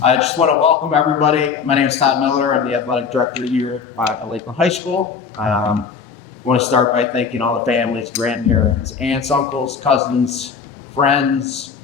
I just want to welcome everybody. My name is Todd Miller. I'm the athletic director here at Lakeland High School. I want to start by thanking all the families, grandparents, aunts, uncles, cousins, friends.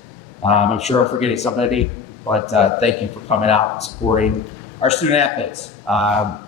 I'm sure I'm forgetting somebody, but thank you for coming out and supporting our student athletes. A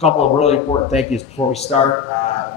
couple of really important thank yous before we start.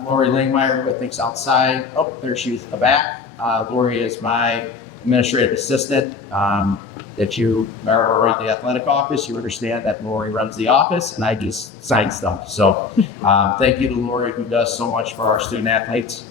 Lori Langmeyer, who I think's outside. Oh, there she is in the back. Lori is my administrative assistant. If you are around the athletic office, you understand that Lori runs the office and I just sign stuff. So thank you to Lori, who does so much for our student athletes.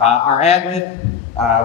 Our admin,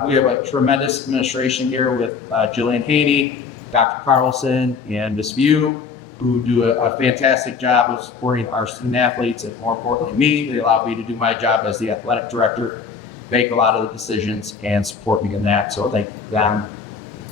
we have a tremendous administration here with Jillian Haney, Dr. Carlson, and Ms. View, who do a fantastic job of supporting our student athletes, and more importantly me. They allow me to do my job as the athletic director, make a lot of the decisions, and support me in that. So thank you to them.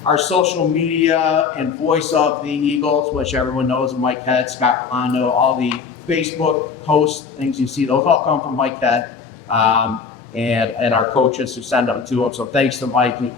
Our social media and voice of the Eagles, which everyone knows, Mike Head, Scott Rolando, all the Facebook posts, things you see, those all come from Mike Head and our coaches who send them to him. So thanks to Mike, who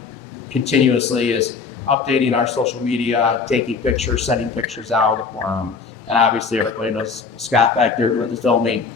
continuously is updating our social media, taking pictures, sending pictures out. And obviously everybody knows Scott back there doing the filming.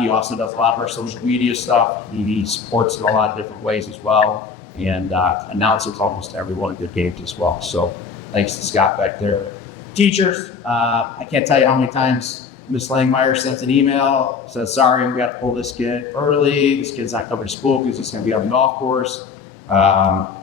He also does a lot of our social media stuff. He supports in a lot of different ways as well, and announces almost every one of the games as well. So thanks to Scott back there. Teachers, I can't tell you how many times Ms. Langmeyer sends an email, says, sorry, we got to pull this kid early. This kid's not coming to school because he's going to be on the golf course.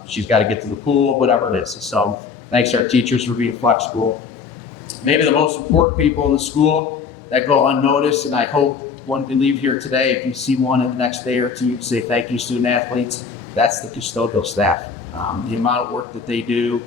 She's got to get to the pool, whatever it is. So thanks to our teachers for being flexible. Maybe the most important people in the school that go unnoticed, and I hope when we leave here today, if you see one in the next day or two, say thank you, student athletes. That's the custodial staff. The amount of work that they do,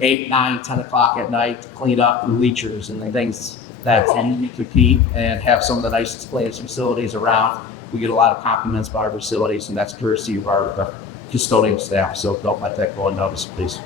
8, 9, 10 o'clock at night to clean up the bleachers and the things that you compete and have some of the nicest players facilities around. We get a lot of compliments about our facilities, and that's courtesy of our custodial staff. So don't let that go unnoticed, please.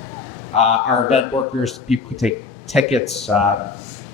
Our event workers, people who take tickets,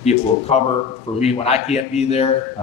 people who cover for me when I can't be there.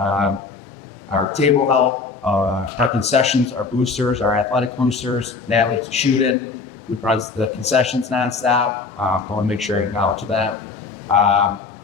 Our table help, our concessions, our boosters, our athletic boosters, Natalie Shootin, who runs the concessions nonstop. I want to make sure I acknowledge that.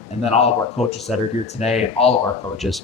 And then all of our coaches that are here today, and all of our coaches.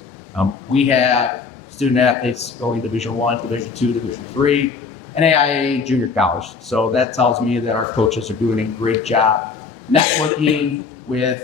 We have student athletes going Division I, Division II, Division III, and AIA junior college. So that tells me that our coaches are doing a great job networking with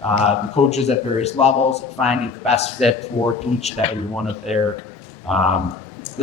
the coaches at various levels, finding the best fit for each and every one of their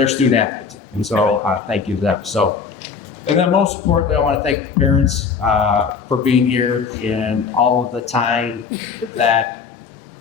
student athletes. And so thank you to them. So, and then most importantly, I want to thank the parents for being here and all of the time that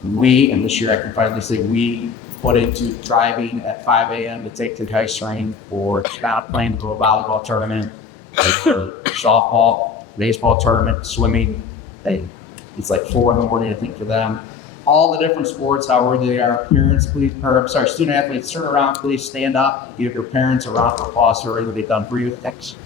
we, and this year I can finally say we, put into driving at 5 a.m. to take to the ice rink, or not playing to a volleyball tournament, softball, baseball tournament, swimming. It's like 4 in the morning, I think, for them. All the different sports, however they are. Parents, please, student athletes, turn around, please stand up. Give your parents a round of applause for everything they've done for you. Thanks.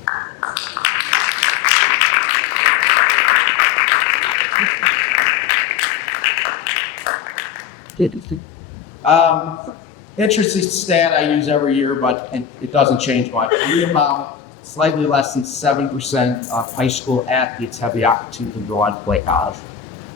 Interesting stat I use every year, but it doesn't change much. We about slightly less than 7% of high school athletes have the opportunity to go on to play college.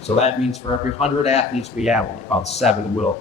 So that means for every 100 athletes we have, about 7 will.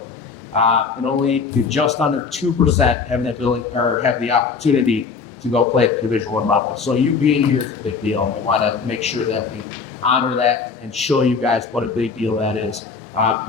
And only just under 2% have the ability or have the opportunity to go play at the Division I level. So you being here is a big deal. We want to make sure that we honor that and show you guys what a big deal that is.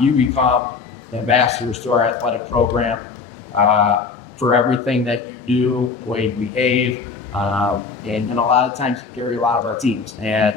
You become ambassadors to our athletic program for everything that you do, the way you behave, and a lot of times you carry a lot of our teams. And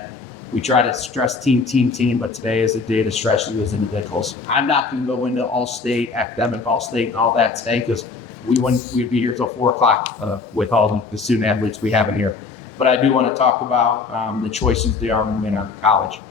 we try to stress team, but today is a day to stress you as individuals. I'm not going to go into all-state, academic all-state and all that today, because we'd be here till 4 o'clock with all the student athletes we have in here. But I do want to talk about the choices they are moving on to college.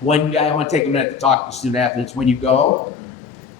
I want to take a minute to talk to student athletes. When you go,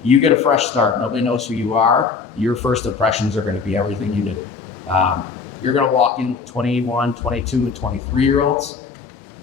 you get a fresh start. Nobody knows who you are. Your first impressions are going to be everything you do. You're going to walk in 21, 22, and 23-year-olds.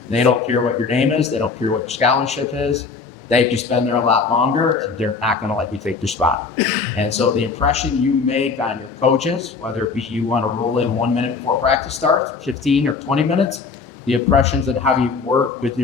They don't care what your name is. They don't care what your scholarship is. They've just been there a lot longer, and they're not going to let you take their spot. And so the impression you make on your coaches, whether it be you want to roll in 1 minute before practice starts, 15 or 20 minutes, the impressions of how you work with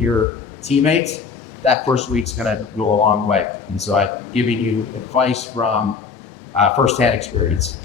your teammates, that first week's gonna go a long way. And so I'm giving you advice from firsthand experience.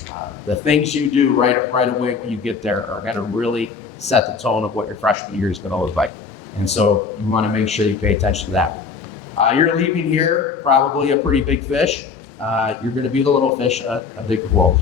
The things you do right away when you get there are gonna really set the tone of what your freshman year is gonna look like. And so you wanna make sure you pay attention to that. You're leaving here probably a pretty big fish. You're gonna be the little fish, a big bowl.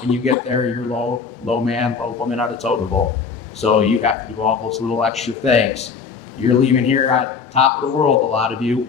When you get there, you're low man, low woman on the totem pole. So you have to do all those little extra things. You're leaving here at top of the world, a lot of you,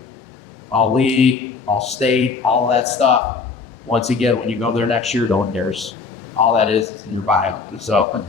all league, all state, all that stuff. Once again, when you go there next year, no one cares. All that is in your bio. So,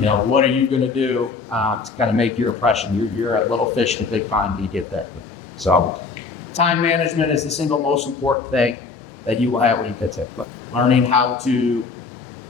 you know, what are you gonna do to kind of make your impression? You're a little fish in a big pond when you get there. So, time management is the single most important thing that you will have when you get there. Learning how to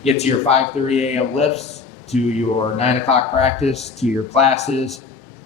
get to your 5:30 a.m. lifts, to your 9 o'clock practice, to your classes,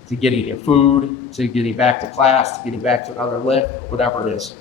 to getting your food, to getting back to class, to getting back to another lift, whatever it is.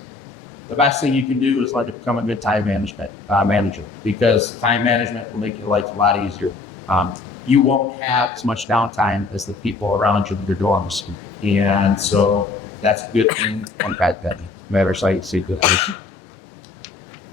The best thing you can do is learn to become a good time management manager, because time management will make your life a lot easier. You won't have as much downtime as the people around you in your dorms, and so that's a good thing. One bad thing. Matter of see good things.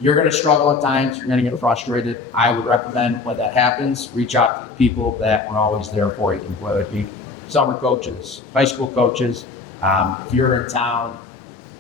You're going to struggle at times. You're going to get frustrated. I would recommend when that happens, reach out to the people that were always there for you, whether it be summer coaches, high school coaches. If you're in town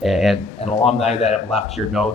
and an alumni that have left here know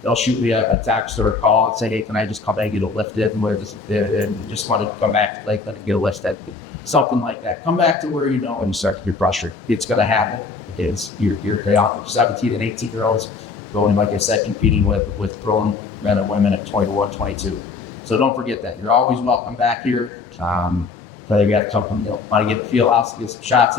they'll shoot me a text or a call and say, hey, can I just come back and get a lift in? And just want to come back to Lakeland and get a lift in. Something like that. Come back to where you know when you start to get frustrated. It's going to happen. You're 17 and 18-year-olds going, like I said, competing with grown men and women at 21, 22. So don't forget that. You're always welcome back here. So you got something, want to get the field house, get some shots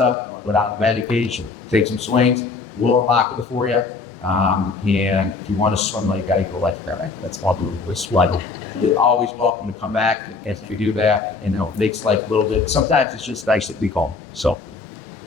up, without a bad occasion, take some swings. We'll unlock it for you. And if you want to swim, you got to go like that. That's all do with swim. You're always welcome to come back. And if you do that, it makes life a little bit, sometimes it's just nice to be calm. So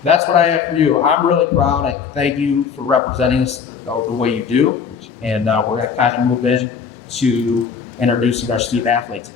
that's what I have for you. I'm really proud. I thank you for representing us the way you do. And we're going to kind of move in to introducing our student athletes.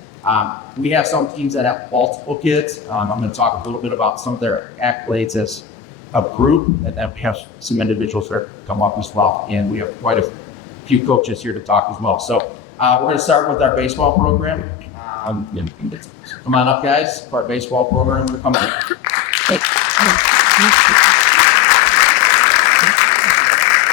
We have some teams that have multiple kids. I'm going to talk a little bit about some of their accolades as a group, and then we have some individuals that come up as well. And we have quite a few coaches here to talk as well. So we're going to start with our baseball program. Come on up, guys, for our baseball program. We're coming up.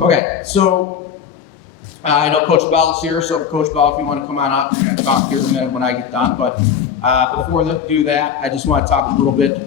Okay, so I know Coach Bell is here, so Coach Bell, if you want to come on up, I'm going to talk here in a minute when I get done. But before we do that, I just want to talk a little bit.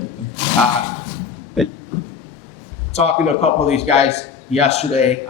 Talking to a couple of these guys yesterday.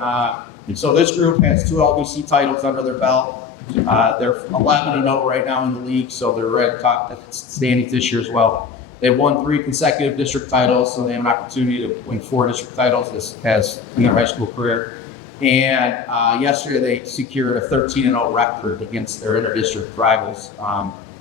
So this group has 2 LBC titles under their belt. They're 11-0 right now in the league, so they're right at top standings this year as well. They've won 3 consecutive district titles, so they have an opportunity to win 4 district titles in their high school career. And yesterday they secured a 13-0 record against their inter-district rivals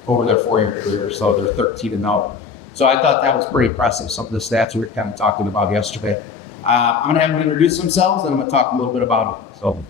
over their 4-year career, so they're 13-0. So I thought that was pretty impressive, some of the stats we were kind of talking about yesterday. I'm going to have them introduce themselves, and I'm going to talk a little bit about it. So,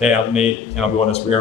Hey, I'm Nate, and I'm going to Spring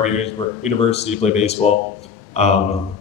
University to play baseball. I'm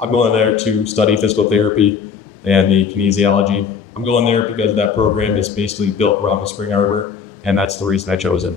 going there to study physical therapy and the kinesiology. I'm going there because that program is basically built around the Spring Arbor, and that's the reason I chose it.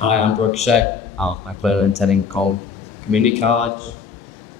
Hi, I'm Brooke Sheck. I plan on attending community college.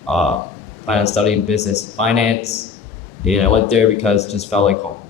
Plan on studying business and finance. And I went there because it just felt like home.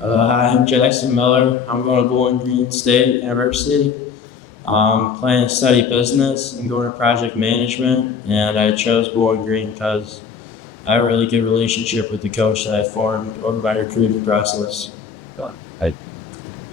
I'm Jackson Miller. I'm going to Bowling Green State University. Planning to study business and going to project management. And I chose Bowling Green because I have a really good relationship with the coach that I formed over my recruiting process.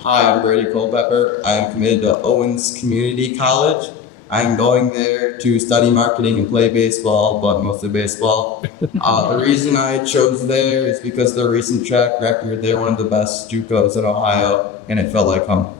Hi, I'm Brady Culpepper. I am committed to Owens Community College. I'm going there to study marketing and play baseball, but mostly baseball. The reason I chose there is because their recent track record, they're one of the best JUCOs in Ohio, and it felt like home.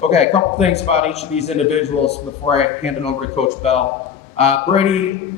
Okay, a couple things about each of these individuals before I hand it over to Coach Bell. Brady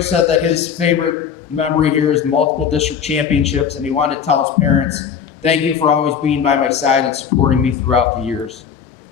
said that his favorite memory here is multiple district championships, and he wanted to tell his parents, thank you for always being by my side and supporting me throughout the years.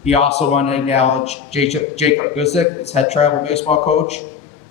He also wanted to acknowledge Jacob Gusick, his head travel baseball coach,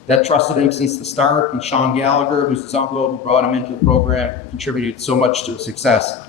that trusted him since the start, and Sean Gallagher, who's his uncle, who brought him into the program, contributed so much to his success.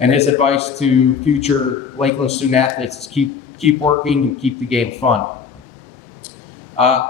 And his advice to future Lakeland student athletes is keep working and keep the game fun.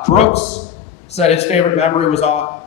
Brooks said his favorite memory was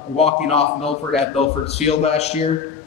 walking off Milford at Milford's Field last year.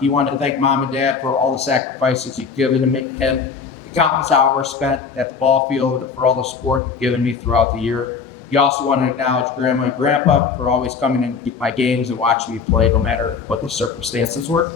He wanted to thank Mom and Dad for all the sacrifices you've given to make him, the countless hours spent at the ball field, for all the support you've given me throughout the year. He also wanted to acknowledge Grandma and Grandpa for always coming in to my games and watching me play no matter what the circumstances were.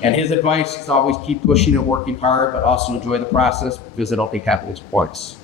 And his advice is always keep pushing and working hard, but also enjoy the process because it'll be happiness points.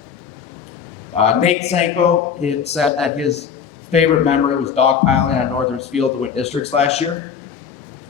Nate Sanko had said that his favorite memory was dogpiling on Northern's Field to win districts last year.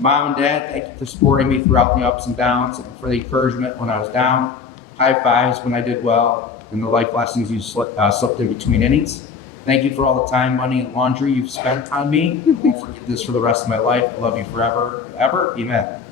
Mom and Dad, thank you for supporting me throughout the ups and downs and for the encouragement when I was down, high fives when I did well, and the life lessons you slipped in between innings. Thank you for all the time, money, and laundry you've spent on me. I won't forget this for the rest of my life. I love you forever, ever. Amen.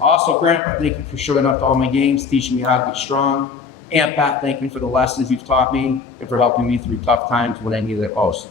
Also, Grandpa, thank you for showing up to all my games, teaching me how to be strong. Aunt Pat, thank you for the lessons you've taught me and for helping me through tough times when I needed it most.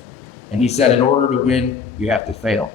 And he said, in order to win, you have to fail.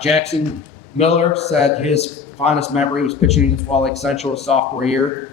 Jackson Miller said his fondest memory was pitching against Wall Lake Central his sophomore year,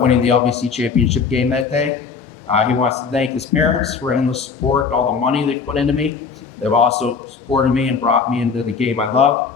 winning the LBC championship game that day. He wants to thank his parents for endless support and all the money they put into me. They've also supported me and brought me into the game I love.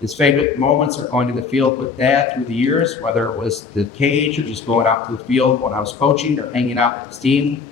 His favorite moments are going to the field with Dad through the years, whether it was the cage or just going out to the field when I was coaching or hanging out with his team.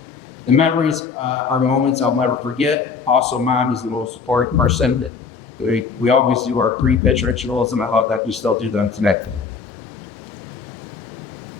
The memories are moments I'll never forget. Also, Mom is the most supportive person. We always do our pre-pitch rituals, and I love that we still do them today.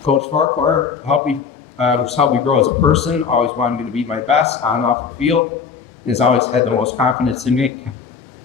Coach Farquhar helped me grow as a person, always wanted me to be my best on and off the field. He's always had the most confidence in me.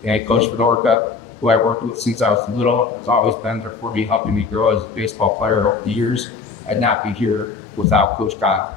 And Coach Fedorka, who I worked with since I was little, has always been there for me, helping me grow as a baseball player over the years. I'd not be here without Coach Kyle.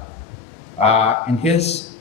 And his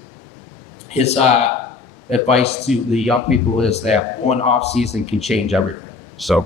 advice to the young people is that one off season can change everything. So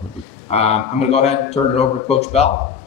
I'm going to go ahead and turn it over to Coach Bell.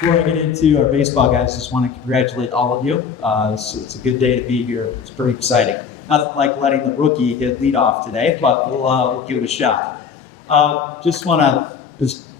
Before I get into our baseball, guys, just want to congratulate all of you. It's a good day to be here. It's pretty exciting. Not like letting the rookie hit leadoff today, but we'll give it a shot. Just want to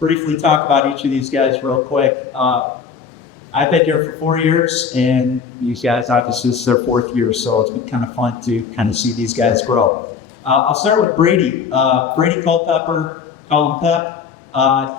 briefly talk about each of these guys real quick. I've been here for 4 years, and these guys, obviously, this is their 4th year, so it's been kind of fun to kind of see these guys grow. I'll start with Brady. Brady Culpepper, call him Pep.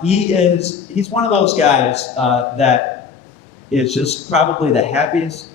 He's one of those guys that is just probably the happiest,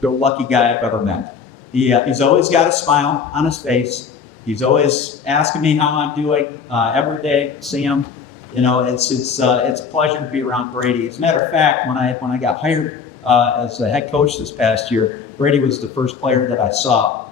the lucky guy I've ever met. He's always got a smile on his face. He's always asking me how I'm doing every day. See him, it's a pleasure to be around Brady. As a matter of fact, when I got hired as a head coach this past year, Brady was the first player that I saw,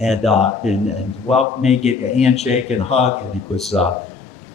and welcomed me, gave me a handshake and a hug, and it was.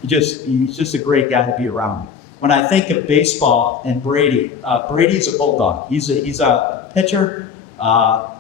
He's just a great guy to be around. When I think of baseball and Brady, Brady's a bulldog. He's a pitcher.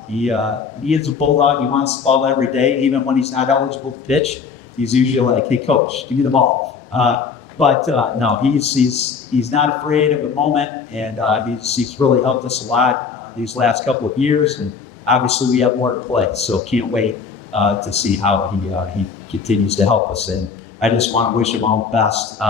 He is a bulldog. He wants the ball every day, even when he's not eligible to pitch. He's usually like, "Hey, coach, give me the ball." No, he's not afraid of the moment, and he's really helped us a lot these last couple of years. And obviously, we have more to play, so can't wait to see how he continues to help us. And I just want to wish him all the best,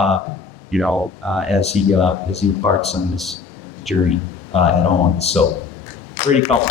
as he embarks on this journey at Owens. So, pretty cool.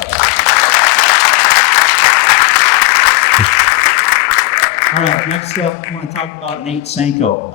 All right, next up, I want to talk about Nate Sanko.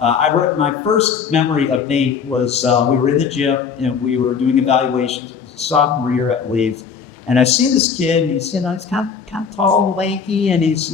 My first memory of Nate was we were in the gym and we were doing evaluations. It was his sophomore year, I believe. And I've seen this kid, he's he's kind of tall and lanky, and he's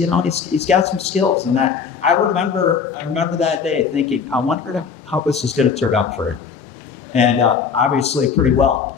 got some skills. And I remember that day thinking, I wonder how this is going to turn out for him. And obviously pretty well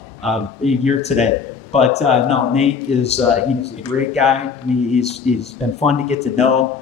being here today. But no, Nate is he's a great guy. He's been fun to get to know.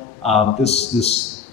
This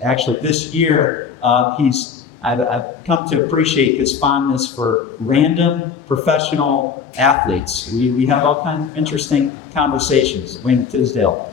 year I've come to appreciate his fondness for random professional athletes. We have all kinds of interesting conversations. Wayne Tisdale,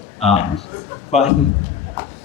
but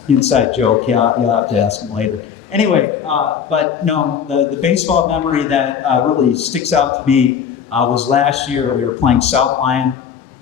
inside joke. You'll have to ask him later. Anyway, but no, the baseball memory that really sticks out to me was last year. We were playing South Lyon.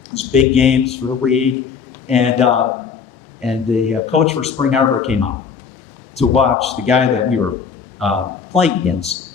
It was big games for the league, and the coach for Spring Arbor came out to watch the guy that we were playing against.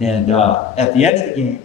And at the end of the game,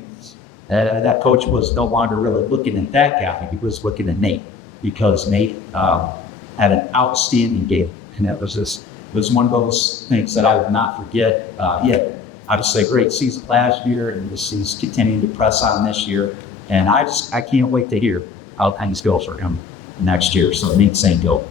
that coach was no longer really looking at that guy. He was looking at Nate, because Nate had an outstanding game, and it was one of those things that I would not forget. He had obviously a great season last year, and he's continuing to press on this year. And I can't wait to hear how things go for him next year. So Nate, same deal.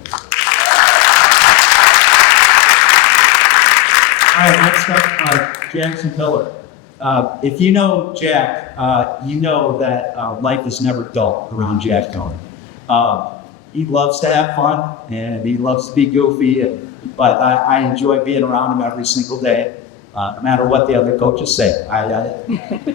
All right, next up, Jackson Miller. If you know Jack, you know that life is never dull around Jack Miller. He loves to have fun, and he loves to be goofy, but I enjoy being around him every single day, no matter what the other coaches say. I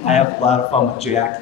have a lot of fun with Jack.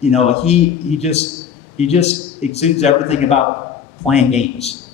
He just exudes everything about playing games.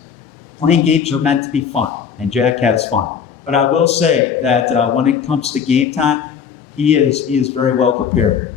Playing games are meant to be fun, and Jack has fun. But I will say that when it comes to game time, he is very well prepared.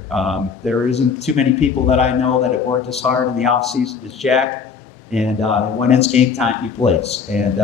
There isn't too many people that I know that have worked as hard in the off season as Jack. And when it's game time, he plays. And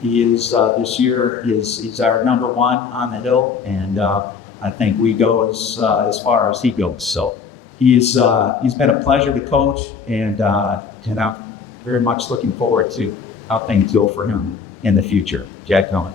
he is this year he's our number one on the hill, and I think we go as far as he goes. So he's been a pleasure to coach, and I'm very much looking forward to how things go for him in the future. Jack Cohen.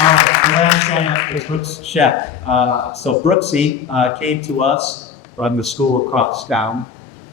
The last sign is Brooks Sheck. So Brooksy came to us from the school across town,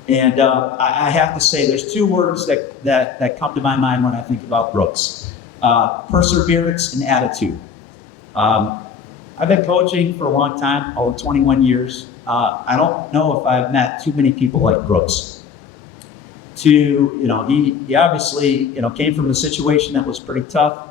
and I have to say there's two words that come to my mind when I think about Brooks: perseverance and attitude. I've been coaching for a long time, over 21 years. I don't know if I've met too many people like Brooks. He obviously came from a situation that was pretty tough.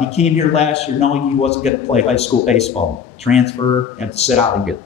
He came here last year knowing he wasn't going to play high school baseball, transfer, and sit out here.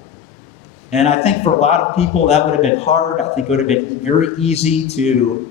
And I think for a lot of people that would have been hard. I think it would have been very easy to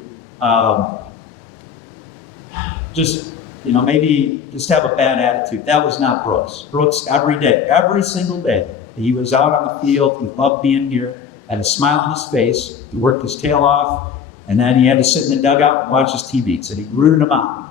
maybe just have a bad attitude. That was not Brooks. Brooks, every day, every single day, he was out on the field. He loved being here, had a smile on his face. He worked his tail off, and then he had to sit in the dugout and watch his teammates, and he rooted them out.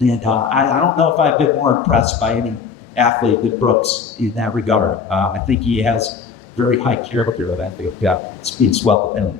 And I don't know if I've been more impressed by any athlete than Brooks in that regard. I think he has very high character of athlete. Yeah, it speaks well of him.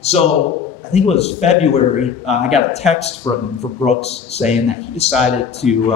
So I think it was February. I got a text from Brooks saying that he decided to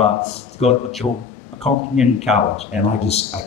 go to Macomb Community College, and I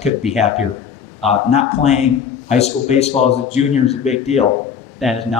couldn't be happier. Not playing high school baseball as a junior is a big deal, and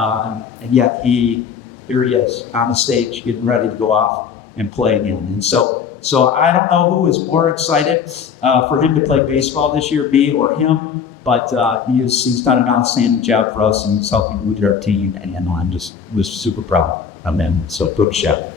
yet here he is on the stage getting ready to go off and play again. And so I don't know who is more excited for him to play baseball this year, me or him, but he's done an outstanding job for us, and he's helping lead our team, and I'm was super proud of him. So good job.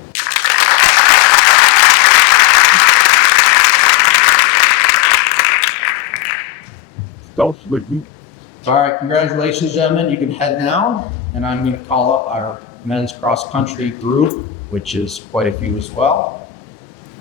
All right, congratulations, gentlemen. You can head now, and I'm going to call up our men's cross country group, which is quite a few as well.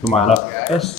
Come on up, guys.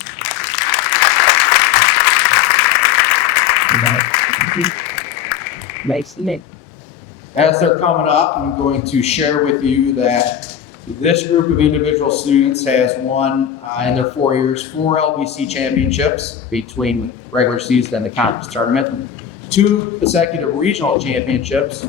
As they're coming up, I'm going to share with you that this group of individual students has won in their 4 years 4 LBC championships between regular season and the conference tournament, 2 consecutive regional championships,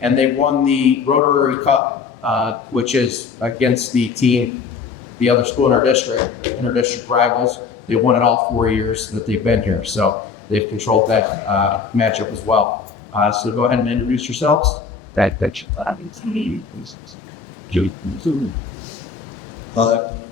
and they won the Rotary Cup, which is against the other school in our district, inter-district rivals. They won it all 4 years that they've been here. So they've controlled that matchup as well. So go ahead and introduce yourselves. Hi,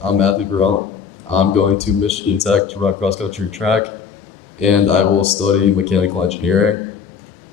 I'm Matthew Burrell. I'm going to Michigan Tech to run cross-country track, and I will study mechanical engineering.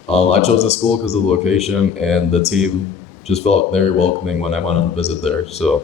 I chose this school because of the location, and the team just felt very welcoming when I went on a visit there. So,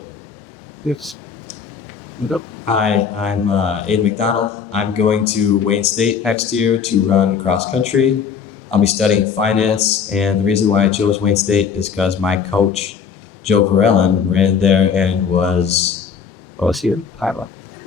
Hi, I'm Aiden McDonald. I'm going to Wayne State next year to run cross country. I'll be studying finance, and the reason why I chose Wayne State is because my coach, Joe Varellen, ran there and was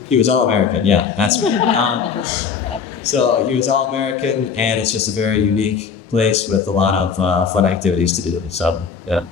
he was All-American. Yeah, that's right. So he was All-American, and it's just a very unique place with a lot of fun activities to do. So yeah.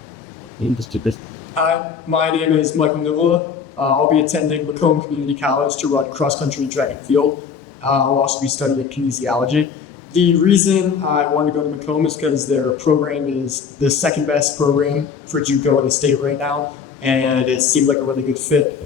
Hi, my name is Michael Nivula. I'll be attending Macomb Community College to run cross-country and track and field. I'll also be studying kinesiology. The reason I wanted to go to Macomb is because their program is the second best program for JUCO in the state right now, and it seemed like a really good fit.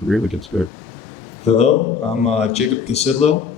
really good spirit. Hello, I'm Jacob Casidlo.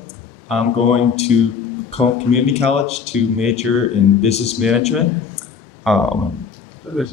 I'm going to Macomb Community College to major in business management. I'm going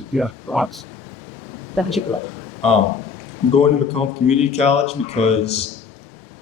to Macomb Community College because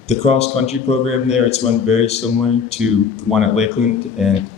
the cross-country program there, it's run very similar to the one at Lakeland, and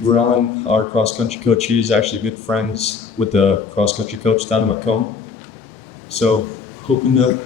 Ron, our cross-country coach, he's actually good friends with the cross-country coach down at Macomb. So, hoping to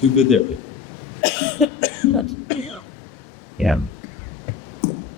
do good there.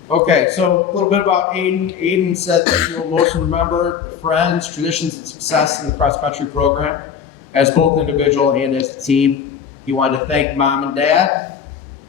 Okay, so a little bit about Aiden. Aiden said that you'll most remember friends, traditions, and success in the cross-country program. As both individual and as a team, he wanted to thank mom and dad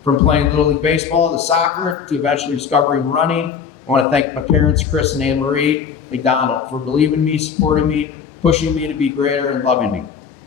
from playing Little League Baseball to soccer to eventually discovering running. I want to thank my parents, Chris and Anne Marie McDonald, for believing in me, supporting me, pushing me to be greater, and loving me.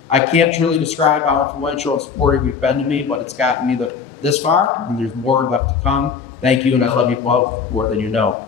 I can't truly describe how influential and supportive you've been to me, but it's gotten me this far, and there's more left to come. Thank you, and I love you both more than you know.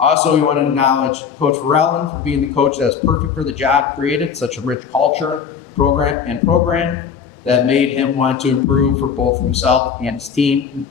Also, we want to acknowledge Coach Varellen for being the coach that is perfect for the job, created such a rich culture, program that made him want to improve for both himself and his team.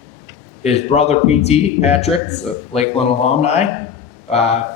His brother, PT, Patrick, the Lakeland alumni,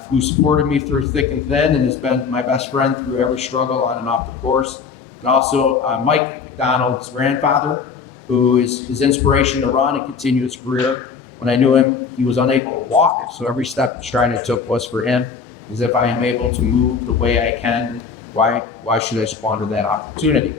who supported me through thick and thin and has been my best friend through every struggle on and off the course. And also Mike McDonald's grandfather, who is his inspiration to run and continue his career. When I knew him, he was unable to walk, so every step and stride I took was for him. As if I am able to move the way I can, why should I squander that opportunity?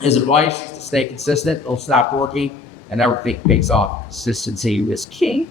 His advice is to stay consistent, don't stop working, and everything pays off. Consistency is key.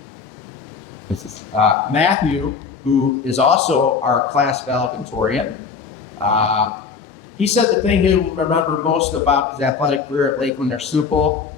Matthew, who is also our class valedictorian, he said the thing he'll remember most about his athletic career at Lakeland are simple,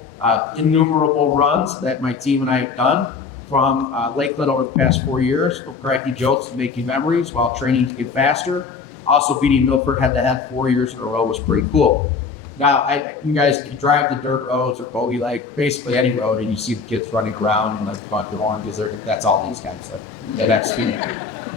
innumerable runs that my team and I have done from Lakeland over the past 4 years, cracking jokes and making memories while training to get faster. Also beating Milford head-to-head 4 years in a row was pretty cool. Now, you guys can drive the dirt roads or bogey, like basically any road, and you see the kids running around and like buck their horn because that's all these guys. That actually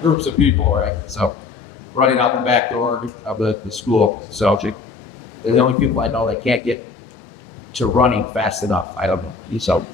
groups of people, right? So running out the back door of the school. So they're the only people I know that can't get to running fast enough. I don't know. So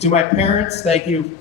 to my parents, thank you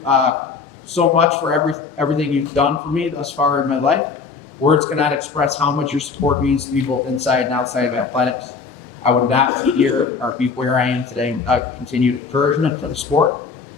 so much for everything you've done for me thus far in my life. Words cannot express how much your support means to me both inside and outside of athletics. I would not be here or be where I am today without continued encouragement for the sport.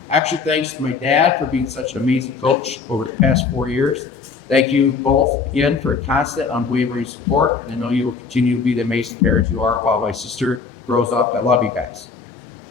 Actually, thanks to my dad for being such an amazing coach over the past 4 years. Thank you both again for a constant, unwavering support, and I know you will continue to be the amazing parents you are while my sister grows up. I love you guys.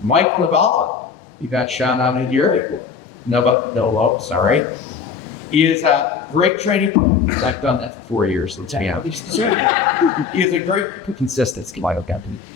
Mike Lavalla, you got shot out in here. No, sorry. He is a great training partner. I've done that for 4 years, let's be honest. He is a great consistency.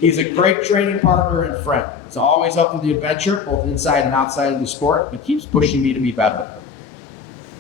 He's a great training partner and friend. He's always up for the adventure, both inside and outside of the sport, but keeps pushing me to be better.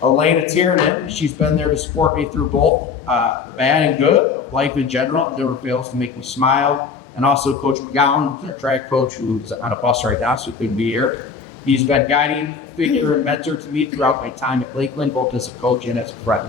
Elena Tiernan, she's been there to support me through both bad and good, life in general, never fails to make me smile. And also Coach McGowan, our track coach, who's on a bus right now, so he couldn't be here. He's been guiding figure and mentor to me throughout my time at Lakeland, both as a coach and as a friend.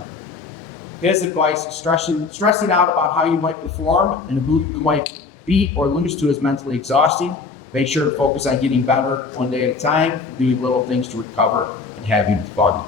His advice is stressing out about how you might perform and who you might beat or lose to is mentally exhausting. Make sure to focus on getting better one day at a time, doing little things to recover and having fun.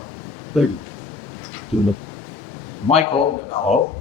Michael, hello.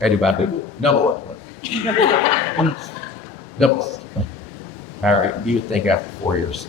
Anybody? No. Double. All right, you would think after 4 years.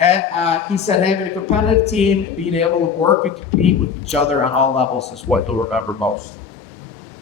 And he said having a competitive team, being able to work and compete with each other on all levels is what he'll remember most.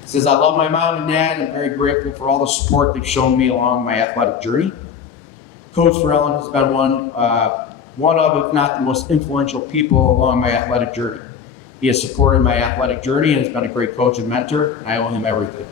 He says, I love my mom and dad and I'm very grateful for all the support they've shown me along my athletic journey. Coach Farrellin has been one of, if not the most influential people along my athletic journey. He has supported my athletic journey and has been a great coach and mentor, and I owe him everything.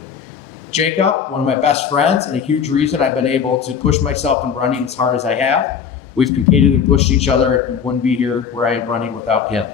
Jacob, one of my best friends and a huge reason I've been able to push myself in running as hard as I have. We've competed and pushed each other and wouldn't be here where I am running without him.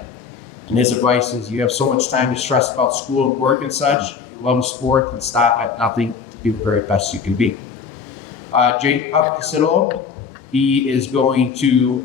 And his advice is, you have so much time to stress about school and work and such, you love sport and stop at nothing to do the very best you can be. Jacob Casillo, he is going to,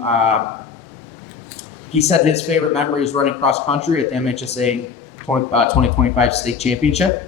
he said his favorite memory is running cross country at the MHSA 2025 state championship.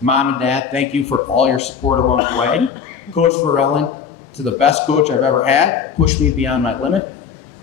Mom and Dad, thank you for all your support along the way. Coach Farrellin, to the best coach I've ever had, pushed me beyond my limit.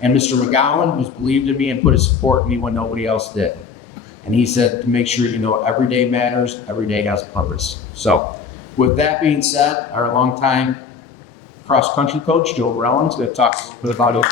And Mr. McGowan, who's believed in me and put his support in me when nobody else did. And he said to make sure you know every day matters, every day has a purpose. So with that being said, our longtime cross-country coach, Joe Farrellin, is going to talk a bit about it.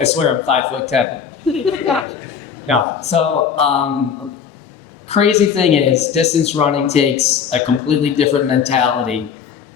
I swear I'm 5'10". No. So, crazy thing is, distance running takes a completely different mentality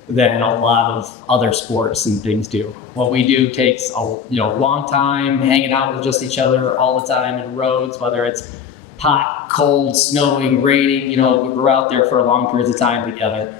than a lot of other sports and things do. What we do takes a long time, hanging out with just each other all the time in roads, whether it's hot, cold, snowing, raining. We're out there for a long period of time together,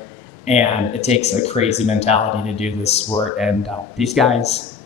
and it takes a crazy mentality to do this sport. And these guys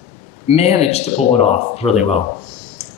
managed to pull it off really well.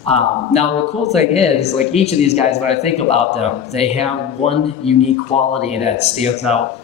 Now, the cool thing is, like each of these guys, when I think about them, they have one unique quality that stands out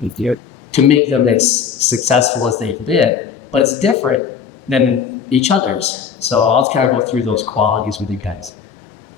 to make them as successful as they've been, but it's different than each other's. So I'll kind of go through those qualities with you guys.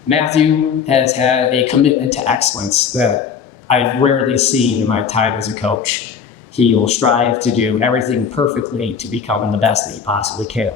Matthew has had a commitment to excellence that I've rarely seen in my time as a coach. He will strive to do everything perfectly to become the best that he possibly can.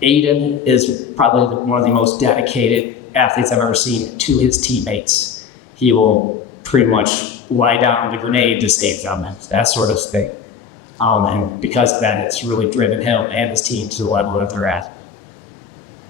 Aiden is probably one of the most dedicated athletes I've ever seen to his teammates. He will pretty much lie down the grenade to save them, that sort of thing. And because of that, it's really driven him and his team to the level that they're at.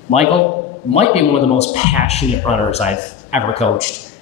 Michael might be one of the most passionate runners I've ever coached.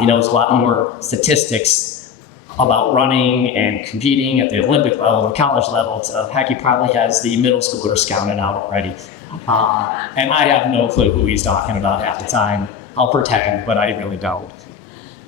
He knows a lot more statistics about running and competing at the Olympic level, the college level. Heck, he probably has the middle schoolers scouted out already. And I have no clue who he's talking about half the time. I'll pretend, but I really don't.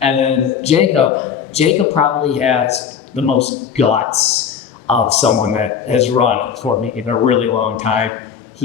And then Jacob probably has the most guts of someone that has run for me in a really long time. If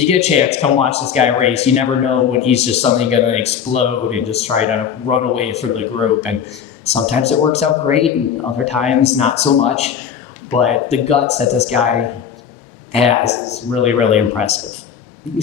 you get a chance, come watch this guy race. You never know when he's just suddenly going to explode and just try to run away from the group. And sometimes it works out great, and other times not so much. But the guts that this guy has is really, really impressive.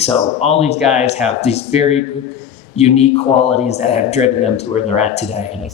So all these guys have these very unique qualities that have driven them to where they're at today.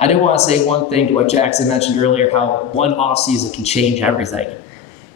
I do want to say one thing to what Jackson mentioned earlier, how one off season can change everything.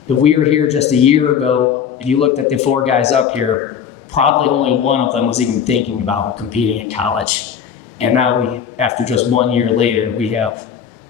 If we were here just a year ago, and you looked at the four guys up here, probably only one of them was even thinking about competing in college. And now after just 1 year later, we have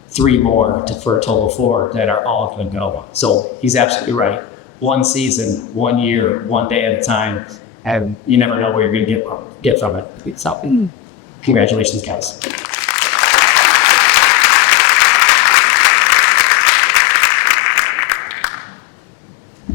3 more for a total of 4 that are all going to go. So he's absolutely right. 1 season, 1 year, 1 day at a time, and you never know where you're going to get from it. So congratulations, guys.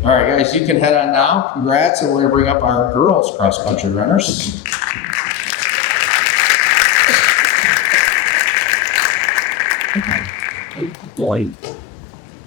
All right, guys, you can head on now. Congrats, and we're going to bring up our girls cross-country runners.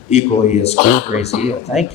Equally as good, Gracie, I think.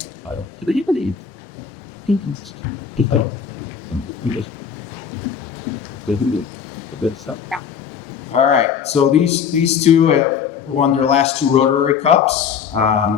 All right, so these two have won their last 2 Rotary Cups.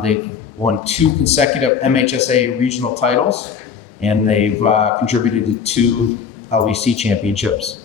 They've won 2 consecutive MHSA regional titles, and they've contributed to 2 LVC championships.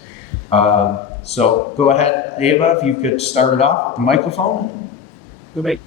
So go ahead, Ava, if you could start it off with the microphone. Go back.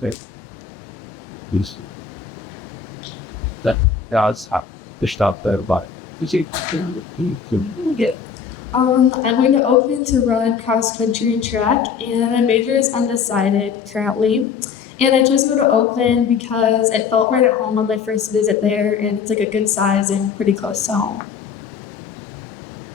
I'm going to open to run cross country and track, and my major is undecided currently. And I chose to go to Oakland because it felt right at home on my first visit there, and it's like a good size and pretty close to home.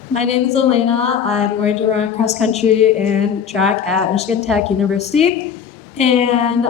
My name is Elena. I'm going to run cross country and track at Michigan Tech University, and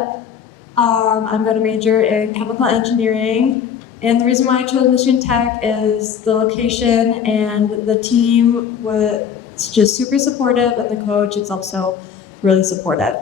I'm going to major in chemical engineering. And the reason why I chose Michigan Tech is the location, and the team was just super supportive, and the coach is also really supportive.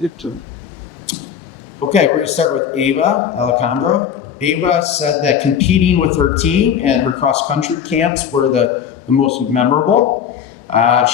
Okay, we're going to start with Ava Alejandro. Ava said that competing with her team and her cross-country camps were the most memorable.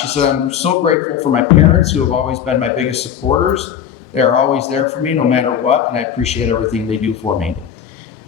She said, I'm so grateful for my parents who have always been my biggest supporters. They're always there for me no matter what, and I appreciate everything they do for me.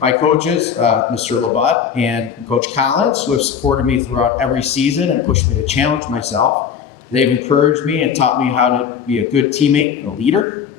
My coaches, Mr. Labat and Coach Collins, who have supported me throughout every season and pushed me to challenge myself. They've encouraged me and taught me how to be a good teammate and a leader.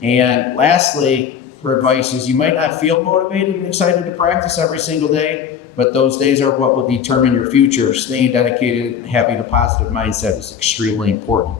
And lastly, her advice is you might not feel motivated and excited to practice every single day, but those days are what will determine your future. Staying dedicated and having a positive mindset is extremely important.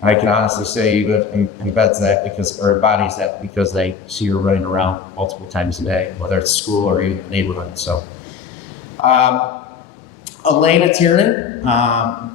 I can honestly say Eva embodies that because they see her running around multiple times a day, whether it's school or even the neighborhood. So, Elena Tiernan.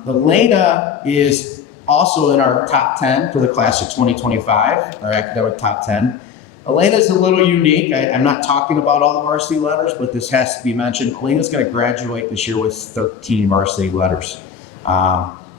Elena is also in our top 10 for the class of 2025, our academic top 10. Elena's a little unique. I'm not talking about all the varsity letters, but this has to be mentioned. Elena's going to graduate this year with 13 varsity letters.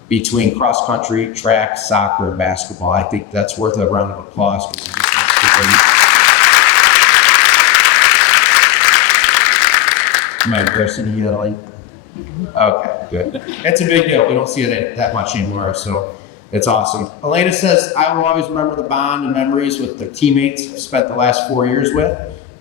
Between cross country, track, soccer, and basketball. I think that's worth a round of applause. Am I embarrassing you, Elaine? Okay, good. It's a big deal. We don't see it that much anymore, so it's awesome. Elena says, I will always remember the bond and memories with the teammates I've spent the last 4 years with.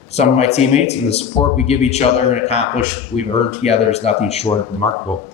Some of my teammates and the support we give each other and accomplish we've earned together is nothing short of remarkable.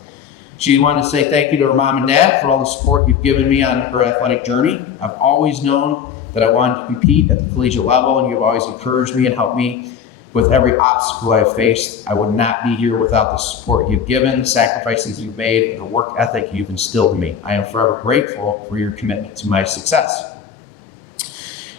She wanted to say thank you to her mom and dad for all the support you've given me on her athletic journey. I've always known that I wanted to compete at the collegiate level, and you've always encouraged me and helped me with every obstacle I've faced. I would not be here without the support you've given, the sacrifices you've made, and the work ethic you've instilled in me. I am forever grateful for your commitment to my success.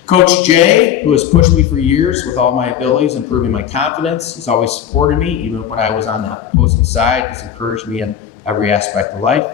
Coach Jay, who has pushed me for years with all my abilities, improving my confidence, he's always supported me, even when I was on the opposing side. He's encouraged me in every aspect of life.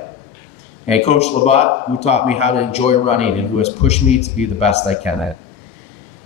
And Coach Labat, who taught me how to enjoy running and who has pushed me to be the best I can at it.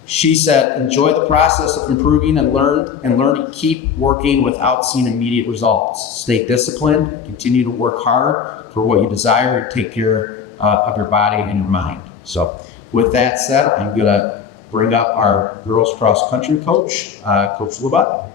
She said, enjoy the process of improving and learn to keep working without seeing immediate results. Stay disciplined, continue to work hard for what you desire, and take care of your body and your mind. So with that said, I'm gonna bring up our girls cross country coach, Coach Labat.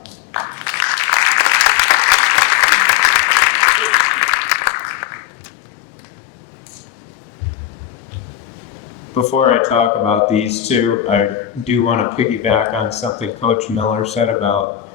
Before I talk about these two, I do want to piggyback on something Coach Miller said about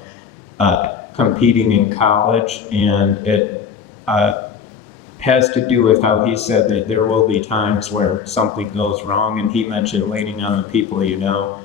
competing in college, and it has to do with how he said that there will be times where something goes wrong, and he mentioned leaning on the people you know.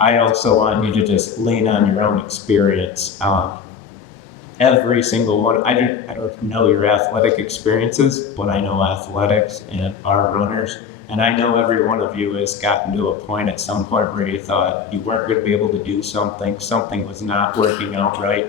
I also want you to just lean on your own experience. Every single one, I don't know your athletic experiences, but I know athletics and our runners. And I know every one of you has gotten to a point at some point where you thought you weren't going to be able to do something was not working out right,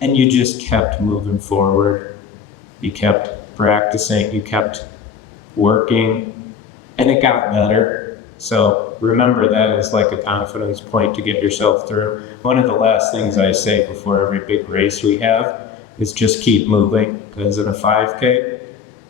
and you just kept moving forward. You kept practicing, you kept working, and it got better. So remember that as like a confidence point to get yourself through. One of the last things I say before every big race we have is just keep moving, because in a 5K,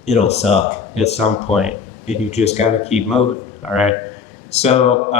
it'll suck at some point. And you just got to keep moving, all right? So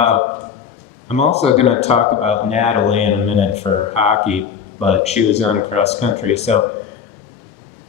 I'm also going to talk about Natalie in a minute for hockey, but she was on cross country. So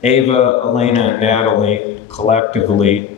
Ava, Elena, and Natalie collectively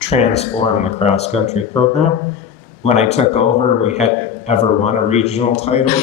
transformed the cross country program. When I took over, we had ever won a regional title,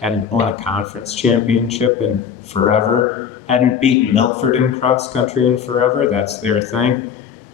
hadn't won a conference championship in forever, hadn't beaten Milford in cross country in forever. That's their thing.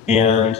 And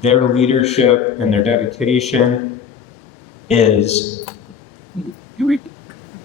their leadership and their dedication is,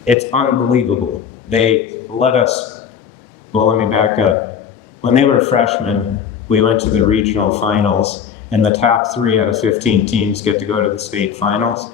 it's unbelievable. They let us, well, let me back up. When they were freshmen, we went to the regional finals, and the top 3 out of 15 teams get to go to the state finals.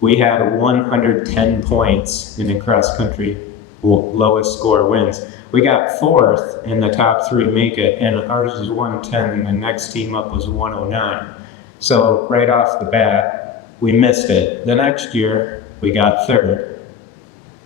We had 110 points in the cross country, lowest score wins. We got 4th, and the top 3 make it, and ours was 110, and the next team up was 109. So right off the bat, we missed it. The next year, we got 3rd.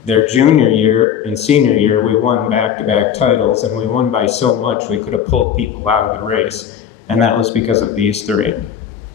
Their junior year and senior year, we won back-to-back titles, and we won by so much we could have pulled people out of the race. And that was because of these 3.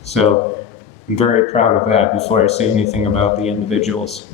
So I'm very proud of that before I say anything about the individuals.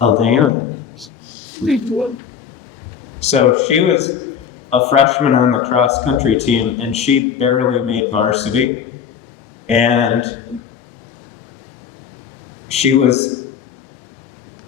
Alana. So she was a freshman on the cross-country team, and she barely made varsity. And she was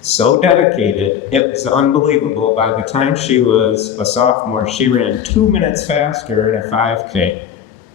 so dedicated, it was unbelievable. By the time she was a sophomore, she ran 2 minutes faster in a 5K.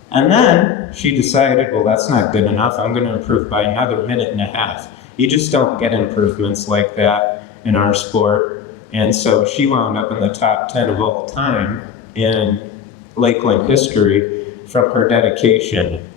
And then she decided, well, that's not good enough. I'm going to improve by another 1.5 minutes. You just don't get improvements like that in our sport. And so she wound up in the top 10 of all time in Lakeland history from her dedication.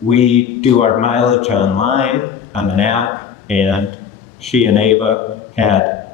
We do our mileage online on an app, and she and Ava had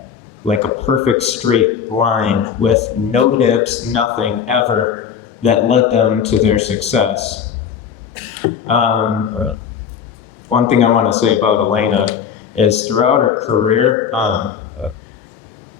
like a perfect straight line with no dips, nothing ever, that led them to their success. One thing I want to say about Elena is throughout her career, of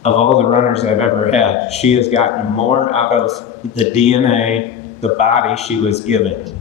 all the runners I've ever had, she has gotten more out of the DNA, the body she was given.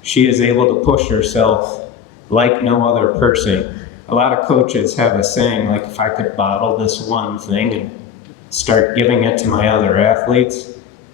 She is able to push herself like no other person. A lot of coaches have a saying, like, if I could bottle this one thing and start giving it to my other athletes,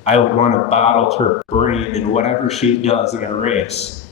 I would want to bottle her brain in whatever she does in a race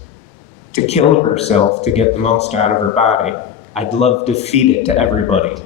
to kill herself to get the most out of her body. I'd love to feed it to everybody.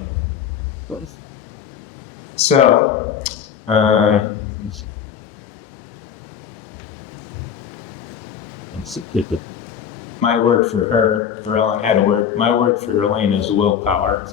So, my word for her, for Ellen had a word, my word for Elaine is willpower.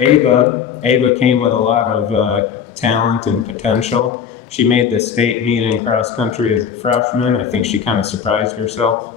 Ava came with a lot of talent and potential. She made the state meet in cross country as a freshman. I think she kind of surprised herself,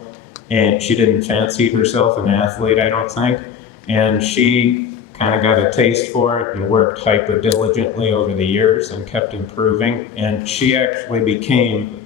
and she didn't fancy herself an athlete, I don't think. And she kind of got a taste for it and worked hyper diligently over the years and kept improving. And she actually became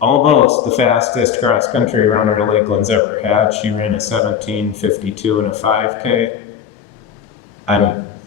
almost the fastest cross country runner Lakeland's ever had. She ran a 17:52 in a 5K.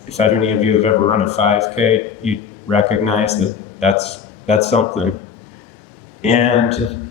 If any of you have ever run a 5K, you recognize that that's something. And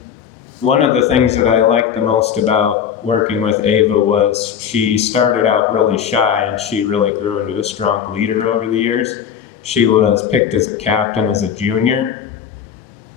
one of the things that I liked the most about working with Ava was she started out really shy, and she really grew into a strong leader over the years. She was picked as a captain as a junior,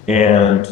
and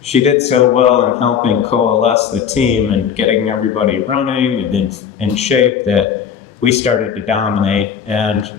she did so well in helping coalesce the team and getting everybody running and in shape that we started to dominate. And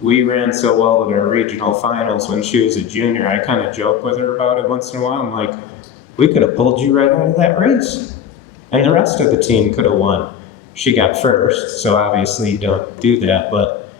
we ran so well at our regional finals when she was a junior. I kind of joke with her about it once in a while. I'm like, we could have pulled you right out of that race, and the rest of the team could have won. She got first, so obviously you don't do that. But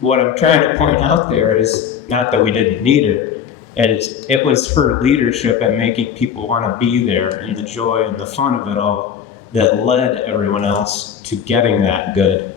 what I'm trying to point out there is not that we didn't need her. It was her leadership and making people want to be there, and the joy and the fun of it all that led everyone else to getting that good,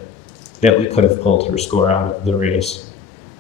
that we could have pulled her score out of the race.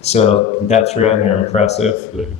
So that's rather impressive.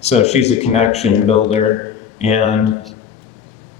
So she's a connection builder, and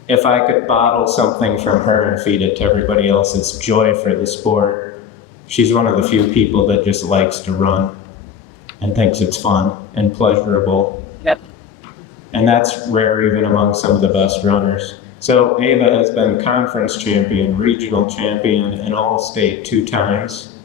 if I could bottle something from her and feed it to everybody else, it's joy for the sport. She's one of the few people that just likes to run and thinks it's fun and pleasurable. Yep. And that's rare even among some of the best runners. So Ava has been conference champion, regional champion, and all-state 2 times.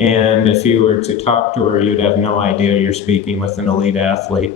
And if you were to talk to her, you'd have no idea you're speaking with an elite athlete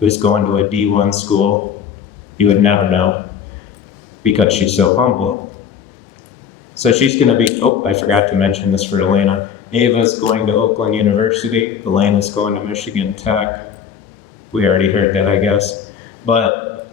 who's going to a D1 school. You would never know because she's so humble. So she's going to be, oh, I forgot to mention this for Elena. Ava's going to Oakland University. Elena's going to Michigan Tech. We already heard that, I guess. But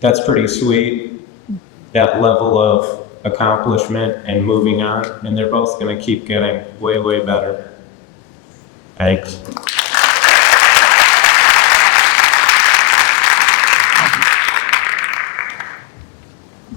that's pretty sweet, that level of accomplishment and moving on. And they're both going to keep getting way, way better. Thanks.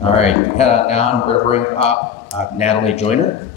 All right, head on down. We're going to bring up Natalie Joyner.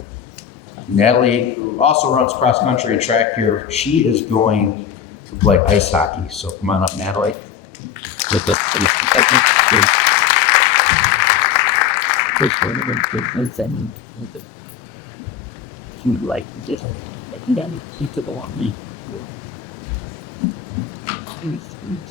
Natalie, who also runs cross country and track here, she is going to play ice hockey. So come on up, Natalie.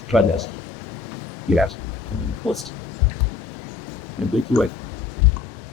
Try this. Yes.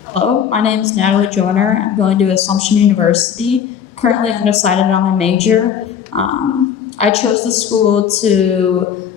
Hello, my name is Natalie Joyner. I'm going to Assumption University, currently undecided on my major. I chose the school to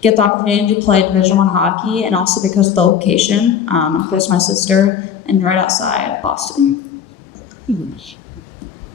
get the opportunity to play Division I hockey and also because of the location. I'm close to my sister and right outside Boston.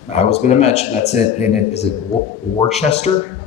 I was going to mention that's it. And is it Worcester,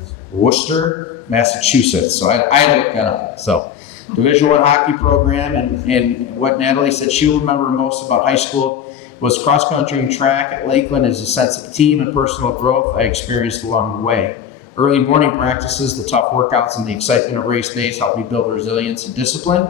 Massachusetts? So I looked that up. So Division I hockey program, and what Natalie said she'll remember most about high school was cross country and track at Lakeland is a sense of team and personal growth I experienced along the way. Early morning practices, the tough workouts, and the excitement of race days helped me build resilience and discipline.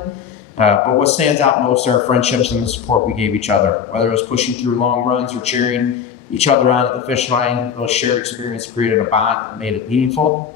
But what stands out most are our friendships and the support we gave each other. Whether it was pushing through long runs or cheering each other on at the finish line, those shared experiences created a bond that made it meaningful.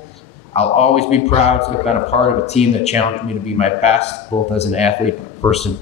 I'll always be proud to have been a part of a team that challenged me to be my best, both as an athlete and a person.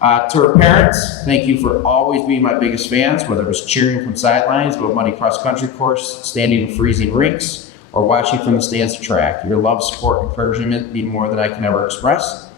To our parents, thank you for always being my biggest fans, whether it was cheering from sidelines, about muddy cross-country course, standing in freezing rinks, or watching from the stands to track. Your love, support, and encouragement mean more than I can ever express.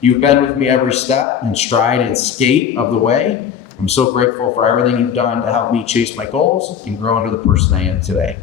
You've been with me every step and stride and skate of the way. I'm so grateful for everything you've done to help me chase my goals and grow into the person I am today.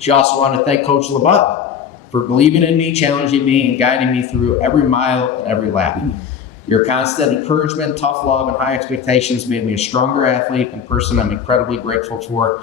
She also wanted to thank Coach LeBut for believing in me, challenging me, and guiding me through every mile and every lap. Your constant encouragement, tough love, and high expectations made me a stronger athlete and person I'm incredibly grateful for.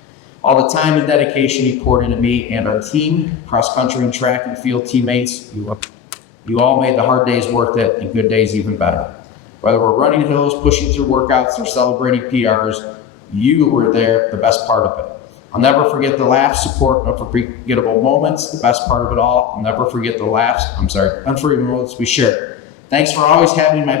All the time and dedication you poured into me and our team, cross country and track and field teammates, you all made the hard days worth it and good days even better. Whether we're running hills, pushing through workouts, or celebrating PRs, you were there, the best part of it. I'll never forget the laughs, support, and unforgettable moments. The best part of it all, I'll never forget the unforgettable moments we shared. Thanks for always having my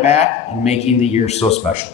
back and making the year so special.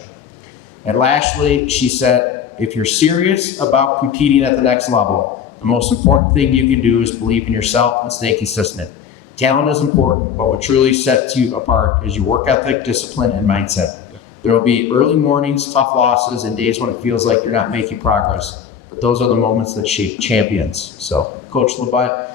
And lastly, she said, if you're serious about competing at the next level, the most important thing you can do is believe in yourself and stay consistent. Talent is important, but what truly sets you apart is your work ethic, discipline, and mindset. There will be early mornings, tough losses, and days when it feels like you're not making progress. But those are the moments that shape champions. So Coach LeBut,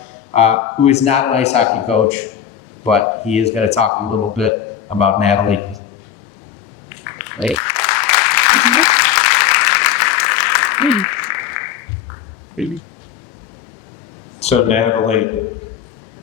who is not an ice hockey coach, but he is going to talk a little bit about Natalie. Hey. So Natalie,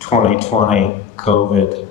2020, COVID,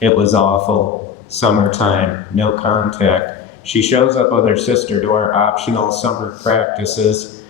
it was awful. Summertime, no contact. She shows up with her sister to our optional summer practices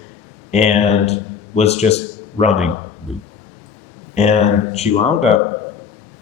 and was just running. And she wound up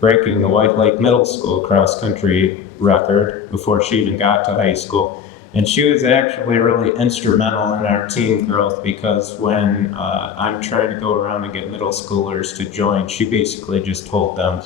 breaking the White Lake Middle School cross-country record before she even got to high school. And she was actually really instrumental in our team growth because when I'm trying to go around and get middle schoolers to join, she basically just told them,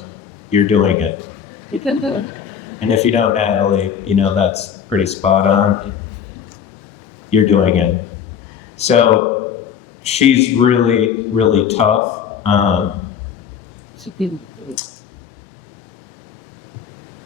you're doing it. And if you know Natalie, you know that's pretty spot on. You're doing it. So she's really, really tough.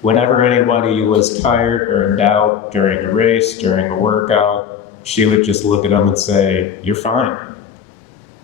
Whenever anybody was tired or in doubt during a race, during a workout, she would just look at them and say, you're fine.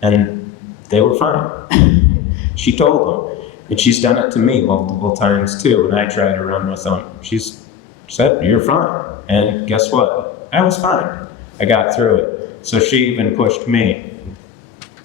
And they were fine. She told them. And she's done it to me multiple times too. And I try to run with them. She's said, you're fine. And guess what? I was fine. I got through it. So she even pushed me.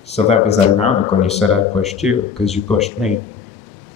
So that was ironic when you said I pushed you, because you pushed me.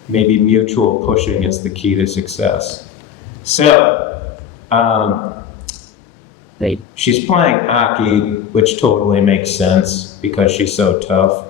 Maybe mutual pushing is the key to success. So, she's playing hockey, which totally makes sense because she's so tough.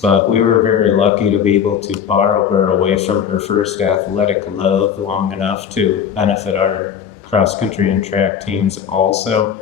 But we were very lucky to be able to borrow her away from her first athletic love long enough to benefit our cross-country and track teams also.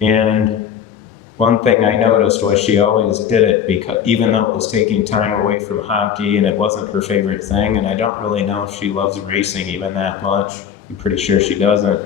And one thing I noticed was she always did it because even though it was taking time away from hockey and it wasn't her favorite thing, and I don't really know if she loves racing even that much. I'm pretty sure she doesn't.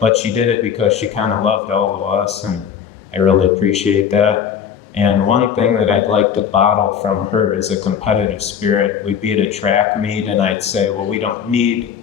But she did it because she kind of loved all of us, and I really appreciate that. And one thing that I'd like to bottle from her is a competitive spirit. We'd be at a track meet and I'd say, well, we don't need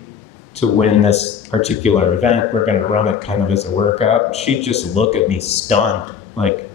to win this particular event. We're going to run it kind of as a workout. She'd just look at me stunned, like,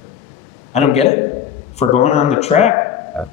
I don't get it. If we're going on the track,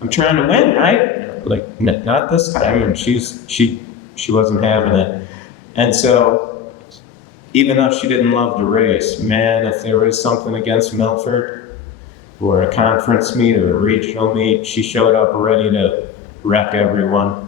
I'm trying to win, right? Like, not this time. And she wasn't having it. And so, even though she didn't love to race, man, if there was something against Milford, or a conference meet or a regional meet, she showed up ready to wreck everyone.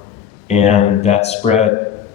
And that spread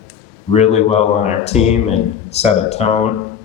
really well on our team and set a tone.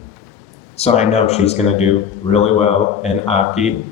So I know she's gonna do really well in hockey.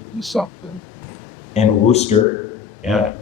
In Worcester, yeah,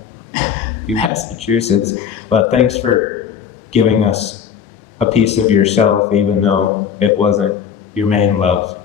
Massachusetts. But thanks for giving us a piece of yourself, even though it wasn't your main love.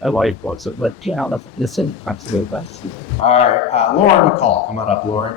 I like books, but yeah, listen, absolutely. All right, Lauren McCall, come on up, Lauren.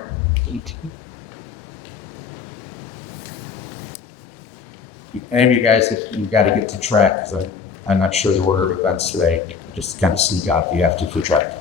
Any of you guys, if you've got to get to track, because I'm not sure the order of events today, just kind of sneak out if you have to for track.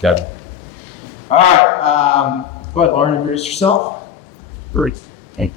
Deb. All right, go ahead, Lauren, introduce yourself. Great. Hey.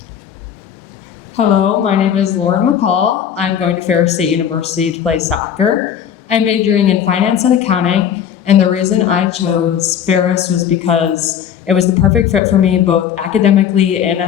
Hello, my name is Lauren McCall. I'm going to Ferris State University to play soccer. I'm majoring in finance and accounting, and the reason I chose Ferris was because it was the perfect fit for me both academically and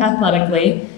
athletically,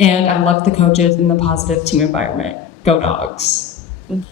and I loved the coaches and the positive team environment. Go Dogs. All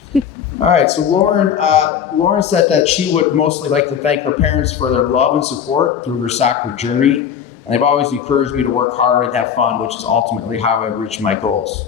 right, so Lauren said that she would mostly like to thank her parents for their love and support through her soccer journey, and they've always encouraged me to work hard and have fun, which is ultimately how I reach my goals.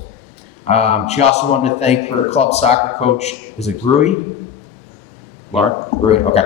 She also wanted to thank her club soccer coach, is it Gruy? Mark? Gruy, okay.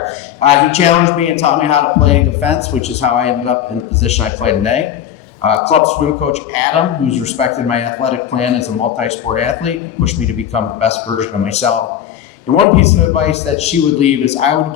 He challenged me and taught me how to play defense, which is how I ended up in the position I play today. Club swim coach Adam, who's respected my athletic plan as a multi-sport athlete, pushed me to become the best version of myself. And one piece of advice that she would leave is one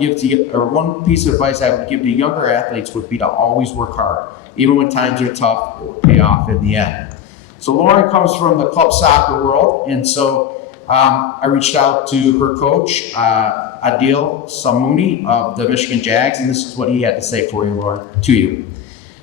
piece of advice I would give to younger athletes would be to always work hard. Even when times are tough, it will pay off in the end. So Lauren comes from the club soccer world, and so I reached out to her coach, Adil Samuni of the Michigan Jags, and this is what he had to say for you, Lauren, to you.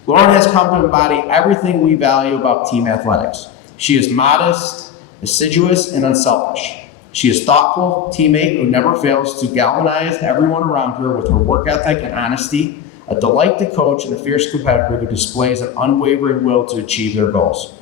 Lauren has come to embody everything we value about team athletics. She is modest, assiduous, and unselfish. She is thoughtful, teammate who never fails to galvanize everyone around her with her work ethic and honesty, a delight to coach, and a fierce competitor who displays an unwavering will to achieve their goals.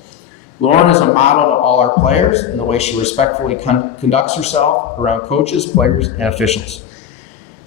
Lauren is a model to all our players in the way she respectfully conducts herself around coaches, players, and officials.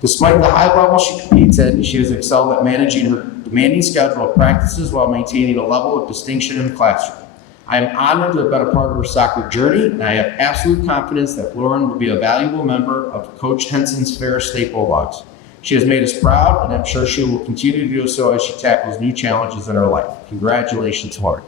Despite the high level she competes in, she has excelled at managing her demanding schedule of practices while maintaining a level of distinction in the classroom. I am honored to have been a part of her soccer journey, and I have absolute confidence that Lauren will be a valuable member of Coach Henson's Ferris State Bulldogs. She has made us proud, and I'm sure she will continue to do so as she tackles new challenges in her life. Congratulations, Lauren.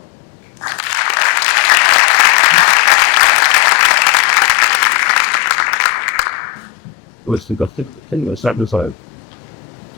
Was the good thing was that was like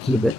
a bit.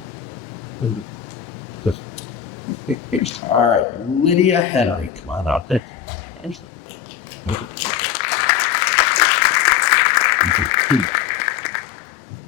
All right, Lydia Henry, come on out there.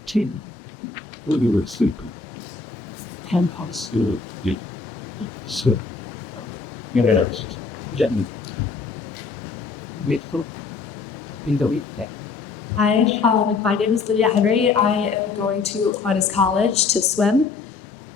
Team, we were sleeping. 10 hours. So, you know, gently. Grateful in the week. Hi, my name is Lydia Henry. I am going to Aquinas College to swim.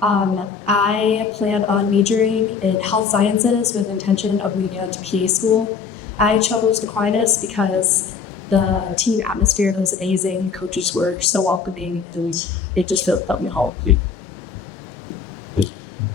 I plan on majoring in health sciences with intention of moving on to PA school. I chose Aquinas because the team atmosphere was amazing, coaches were so welcoming, and it just felt me home.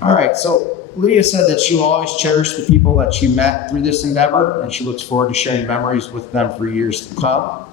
All right, so Lydia said that she will always cherish the people that she met through this endeavor, and she looks forward to sharing memories with them for years to come.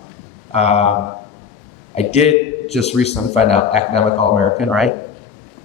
I did just recently find out academic All-American, right?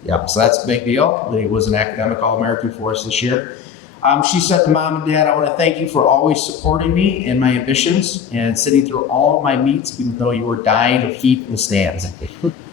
Yep, so that's a big deal. Lydia was an academic All-American for us this year. She said to Mom and Dad, I want to thank you for always supporting me in my ambitions and sitting through all of my meets, even though you were dying of heat in the stands.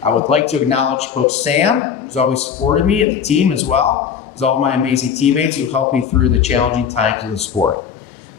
I would like to acknowledge Coach Sam, who's always supported me and the team as well, as all my amazing teammates who helped me through the challenging times of the sport.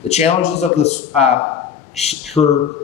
The challenges of this, her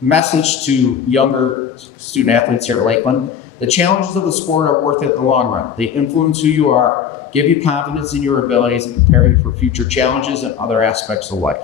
message to younger student athletes here at Lakeland, the challenges of the sport are worth it in the long run. They influence who you are, give you confidence in your abilities, and prepare you for future challenges and other aspects of life.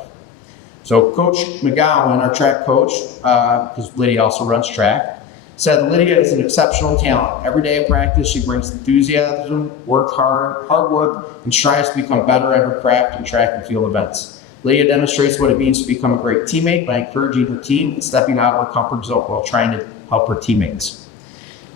So Coach McGowan, our track coach, because Lydia also runs track, said Lydia is an exceptional talent. Every day of practice, she brings enthusiasm, hard work, and strives to become better at her craft in track and field events. Lydia demonstrates what it means to become a great teammate by encouraging her team and stepping out of her comfort zone while trying to help her teammates.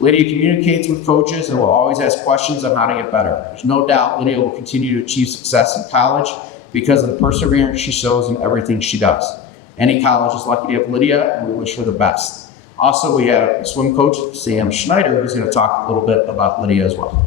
Lydia communicates with coaches and will always ask questions on how to get better. There's no doubt Lydia will continue to achieve success in college because of the perseverance she shows in everything she does. Any college is lucky to have Lydia, and we wish her the best. Also, we have swim coach Sam Schneider, who's going to talk a little bit about Lydia as well.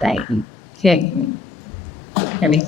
Thank you. Okay. Hear me?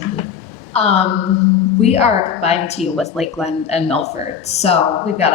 We are a combined team with Lakeland and Milford. So we've got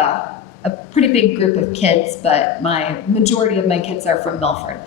a pretty big group of kids, but my majority of my kids are from Milford.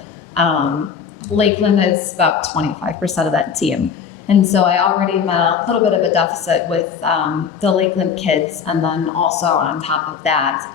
Lakeland is about 25% of that team. And so I already met a little bit of a deficit with the Lakeland kids. And then also on top of that,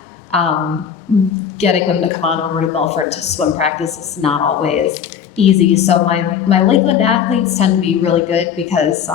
getting them to come on over to Milford to swim practice is not always easy. So my Lakeland athletes tend to be really good because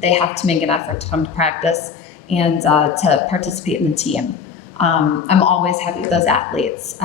they have to make an effort to come to practice and to participate in the team. I'm always happy with those athletes.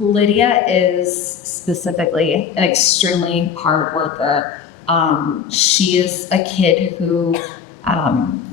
Lydia is specifically an extremely hard worker. She is a kid who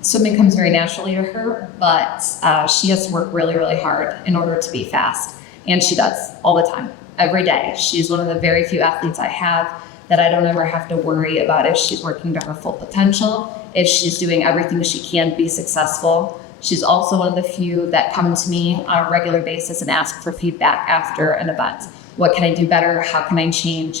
swimming comes very naturally to her, but she has to work really, really hard in order to be fast. And she does all the time, every day. She's one of the very few athletes I have that I don't ever have to worry about if she's working to her full potential, if she's doing everything she can to be successful. She's also one of the few that come to me on a regular basis and ask for feedback after an event. What can I do better? How can I change?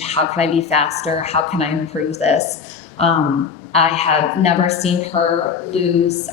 How can I be faster? How can I improve this? I have never seen her lose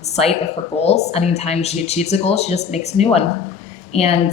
sight of her goals. Anytime she achieves a goal, she just makes a new one. And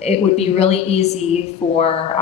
it would be really easy for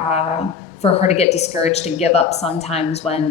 her to get discouraged and give up sometimes when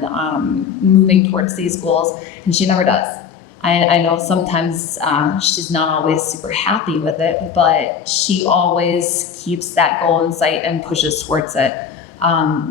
moving towards these goals, and she never does. I know sometimes she's not always super happy with it, but she always keeps that goal in sight and pushes towards it.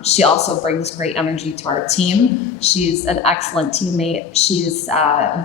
She also brings great energy to our team. She's an excellent teammate. She's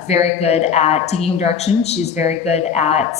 very good at taking direction. She's very good at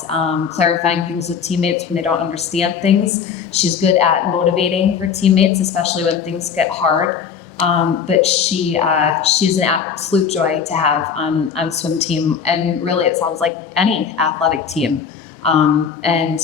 clarifying things with teammates when they don't understand things. She's good at motivating her teammates, especially when things get hard. But she's an absolute joy to have on swim team, and really it sounds like any athletic team. And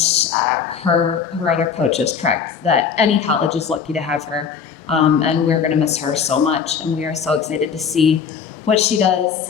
her other coach is correct that any college is lucky to have her, and we're going to miss her so much, and we are so excited to see what she does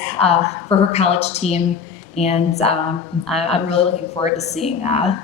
for her college team, and I'm really looking forward to seeing how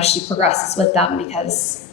she progresses with them, because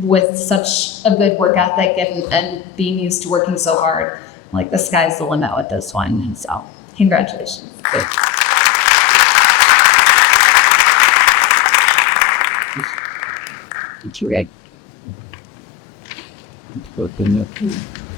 with such a good work ethic and being used to working so hard, like the sky's the limit with this one. So congratulations.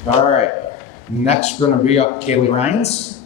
All right. Next, we're going to be up Kaylee Ryans.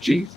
Jeez.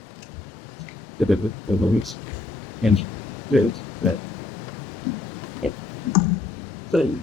And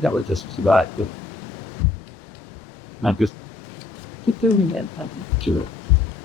that was just about not just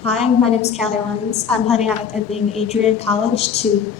Hi, my name is Callie Lenz. I'm planning on attending Adrian College to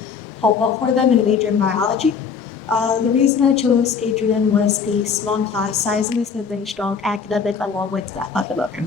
hold out for them and major in biology. The reason I chose Adrian was the small class sizes and the strong academic along with that academic.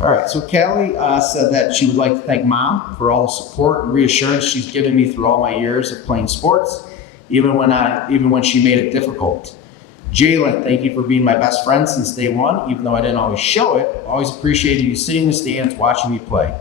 All right, so Callie said that she would like to thank Mom for all the support and reassurance she's given me through all my years of playing sports, even when she made it difficult. Jalen, thank you for being my best friend since day one, even though I didn't always show it. Always appreciated you sitting in the stands watching me play.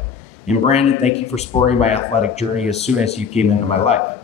And Brandon, thank you for supporting my athletic journey as soon as you came into my life.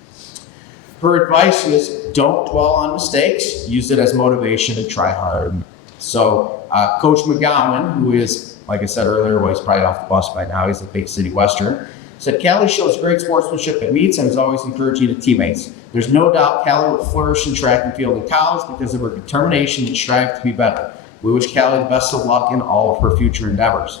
Her advice is don't dwell on mistakes, use it as motivation to try hard. So Coach McGowan, who is, like I said earlier, well, he's probably off the bus by now, he's at Big City Western, said Callie shows great sportsmanship at meets and is always encouraging to teammates. There's no doubt Callie will flourish in track and field in college because of her determination and strive to be better. We wish Callie the best of luck in all of her future endeavors.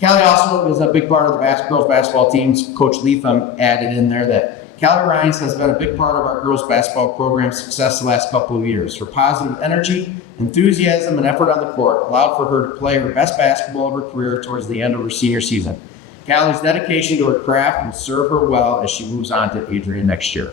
Callie also is a big part of the girls basketball teams. Coach Leatham added in there that Callie Rhines has been a big part of our girls basketball program's success the last couple of years. Her positive energy, enthusiasm, and effort on the court allowed for her to play her best basketball of her career towards the end of her senior season. Callie's dedication to her craft will serve her well as she moves on to Adrian next year.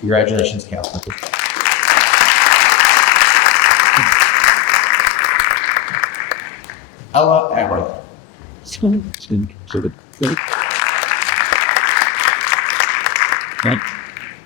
Congratulations, Callie. Ella Aberle.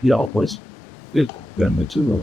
You always good me too.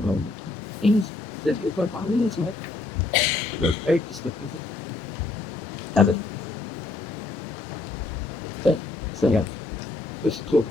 So it's cool.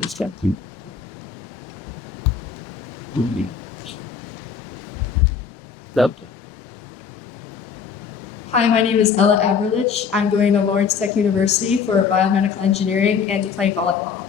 It's got to really stop. Hi, my name is Ella Aberlich. I'm going to Lawrence Tech University for biomedical engineering and to play volleyball.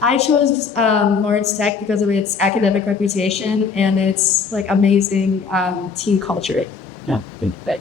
I chose Lawrence Tech because of its academic reputation and its amazing team culture. Yeah, thank you.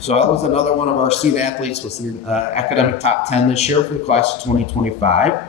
So that was another one of our student athletes was the academic top 10 this year for the class of 2025.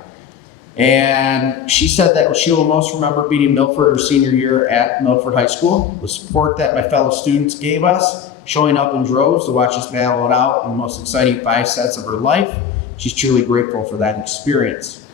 And she said that she will most remember beating Milford her senior year at Milford High School. The support that my fellow students gave us, showing up in droves to watch us battle it out in the most exciting 5 sets of her life. She's truly grateful for that experience.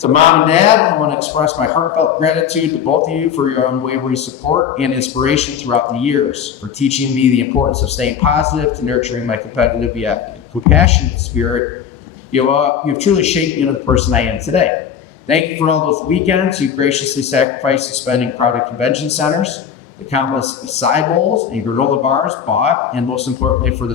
To Mom and Dad, I want to express my heartfelt gratitude to both of you for your unwavering support and inspiration throughout the years, for teaching me the importance of staying positive, to nurturing my competitive yet compassionate spirit. You've truly shaped me into the person I am today. Thank you for all those weekends you graciously sacrificed to spend in crowded convention centers, the countless acai bowls and granola bars bought, and most importantly for the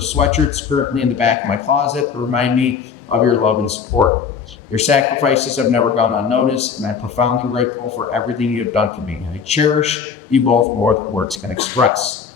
sweatshirts currently in the back of my closet to remind me of your love and support. Your sacrifices have never gone unnoticed, and I'm profoundly grateful for everything you have done for me. I cherish you both more than words can express.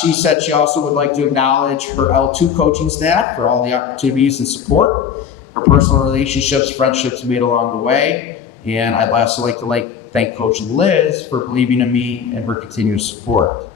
She said she also would like to acknowledge her L2 coaching staff for all the opportunities and support, her personal relationships, friendships made along the way, and I'd also like to thank Coach Liz for believing in me and her continued support.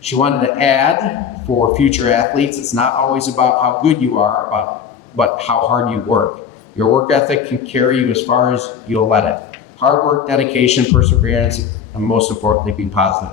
She wanted to add, for future athletes, it's not always about how good you are, but how hard you work. Your work ethic can carry you as far as you'll let it. Hard work, dedication, perseverance, and most importantly, be positive.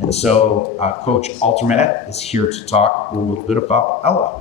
And so Coach Altermat is here to talk a little bit about Ella.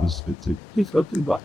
Please go through that.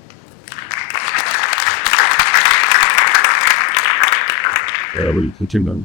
We continue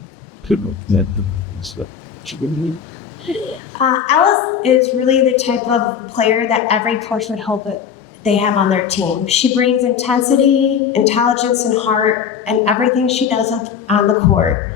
Ella is really the type of player that every coach would hope that they have on their team. She brings intensity, intelligence, and heart in everything she does on the court.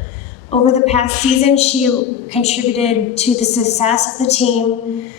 Over the past season, she contributed to the success of the team.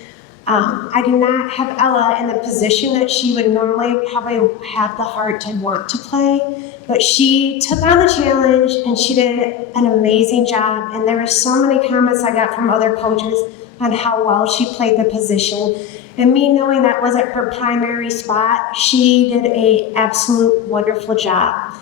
I do not have Ella in the position that she would normally probably have the heart to want to play, but she took on the challenge and she did an amazing job. And there were so many comments I got from other coaches on how well she played the position. And me knowing that wasn't her primary spot, she did an absolute wonderful job.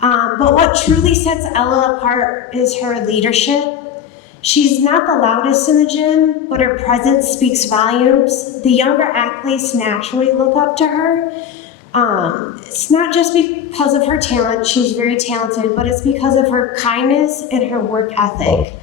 But what truly sets Ella apart is her leadership. She's not the loudest in the gym, but her presence speaks volumes. The younger athletes naturally look up to her. It's not just because of her talent, she's very talented, but it's because of her kindness and her work ethic.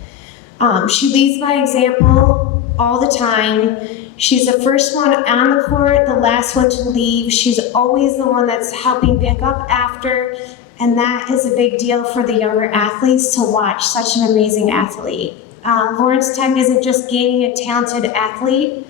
She leads by example all the time. She's the first one on the court, the last one to leave. She's always the one that's helping pick up after, and that is a big deal for the younger athletes to watch such an amazing athlete. Lawrence Tech isn't just gaining a talented athlete,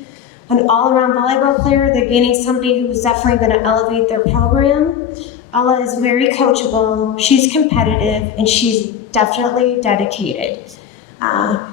an all-around volleyball player, they're gaining somebody who's definitely going to elevate their program. Ella is very coachable, she's competitive, and she's definitely dedicated.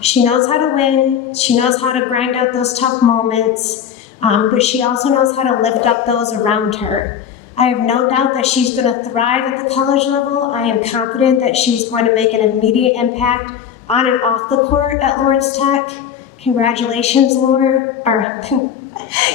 She knows how to win, she knows how to grind out those tough moments, but she also knows how to lift up those around her. I have no doubt that she's going to thrive at the college level. I am confident that she's going to make an immediate impact on and off the court at Lawrence Tech. Congratulations,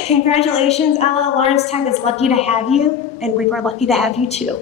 congratulations, Ella. Lawrence Tech is lucky to have you, and we were lucky to have you too.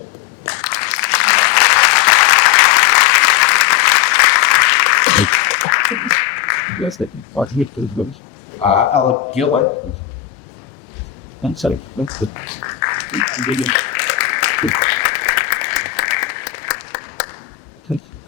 Ella Gillett. I'm sorry.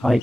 Hi.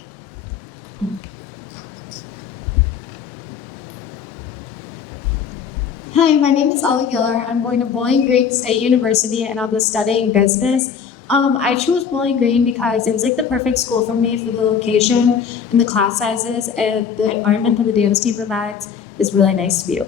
Hi, my name is Ella Giller. I'm going to Bowling Green State University and I'll be studying business. I chose Bowling Green because it was like the perfect school for me for the location and the class sizes, and the environment that the dance team provides is really nice to be.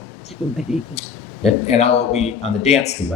And I will be on the dance team.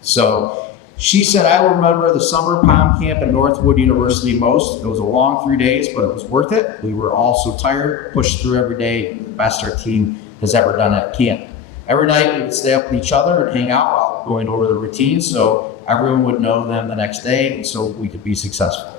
So she said, I will remember the summer pom camp at Northwood University most. It was a long 3 days, but it was worth it. We were all so tired, pushed through every day, the best our team has ever done at camp. Every night we would stay up with each other and hang out while going over the routine so everyone would know them the next day and so we could be successful.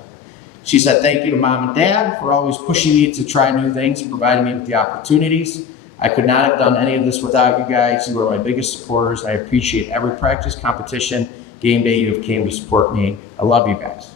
She said, thank you to Mom and Dad for always pushing me to try new things and providing me with the opportunities. I could not have done any of this without you guys. You are my biggest supporters. I appreciate every practice, competition, game day you have came to support me. I love you guys.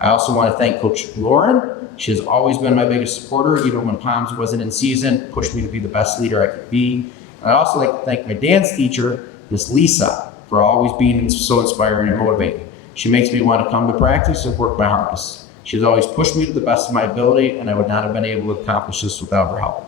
I also want to thank Coach Lauren. She has always been my biggest supporter, even when Palms wasn't in season, pushed me to be the best leader I could be. I'd also like to thank my dance teacher, Miss Lisa, for always being so inspiring and motivating. She makes me want to come to practice and work my hardest. She's always pushed me to the best of my ability, and I would not have been able to accomplish this without her help.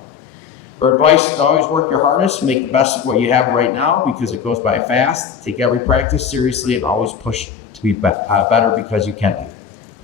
Her advice is always work your hardest, make the best of what you have right now because it goes by fast. Take every practice seriously and always push to be better because you can be.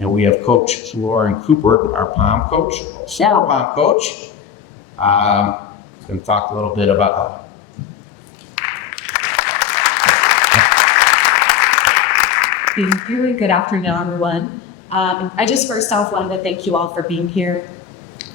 And we have Coach Lauren Cooper, our POM coach, former POM coach. Going to talk a little bit about Thank you. Good afternoon, everyone. I just first off wanted to thank you all for being here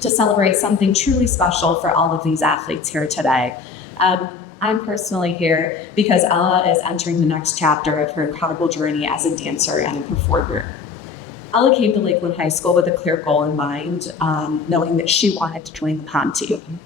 to celebrate something truly special for all of these athletes here today. I'm personally here because Ella is entering the next chapter of her incredible journey as a dancer and a performer. Ella came to Lakeland High School with a clear goal in mind, knowing that she wanted to join the POM team.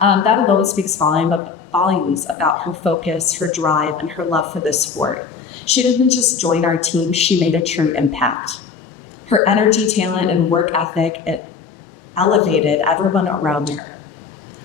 That alone speaks volumes about her focus, her drive, and her love for this sport. She didn't just join our team, she made a true impact. Her energy, talent, and work ethic elevated everyone around her.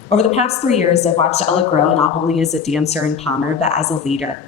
Over the past 3 years, I've watched Ella grow not only as a dancer and pommer, but as a leader.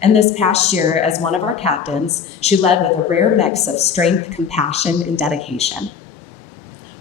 And this past year, as one of our captains, she led with a rare mix of strength, compassion, and dedication.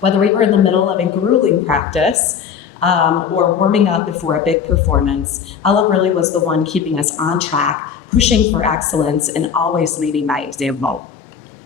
Whether we were in the middle of a grueling practice or warming up before a big performance, Ella really was the one keeping us on track, pushing for excellence, and always leading by example.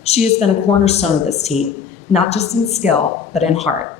She has been a cornerstone of this team, not just in skill, but in heart.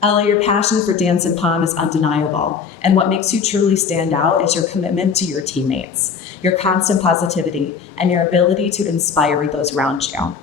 Ella, your passion for dance and POM is undeniable, and what makes you truly stand out is your commitment to your teammates, your constant positivity, and your ability to inspire those around you.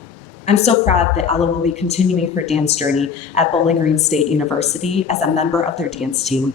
I'm so proud that Ella will be continuing her dance journey at Bowling Green State University as a member of their dance team.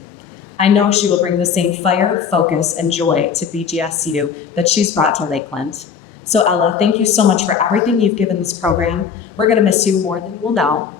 I know she will bring the same fire, focus, and joy to BGSU that she's brought to Lakeland. So Ella, thank you so much for everything you've given this program. We're gonna miss you more than we'll know,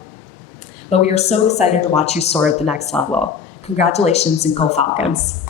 but we are so excited to watch you soar at the next level. Congratulations and go Falcons.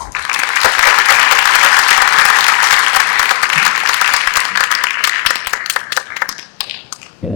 Okay.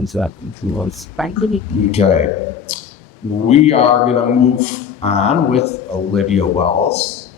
We are going to move on with Olivia Wells.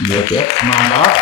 Olivia, come on up.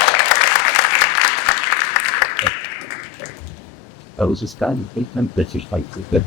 I was just kind of thinking that you fight with the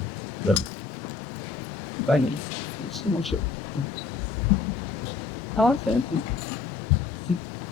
Awesome.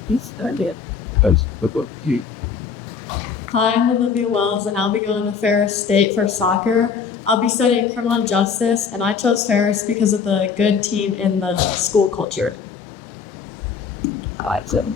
He started. That's the book. Hi, I'm Olivia Wells, and I'll be going to Ferris State for soccer. I'll be studying criminal justice, and I chose Ferris because of the good team and the school culture. Awesome.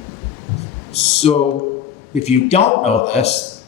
So, if you don't know this,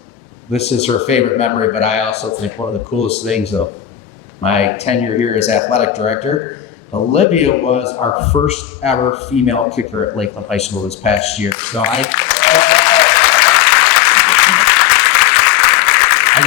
this is her favorite memory, but I also think one of the coolest things of my tenure here as athletic director, Olivia was our first ever female kicker at Lakeland High School this past year. So I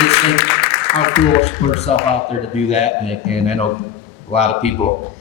just think how cool she put herself out there to do that, and I know a lot of people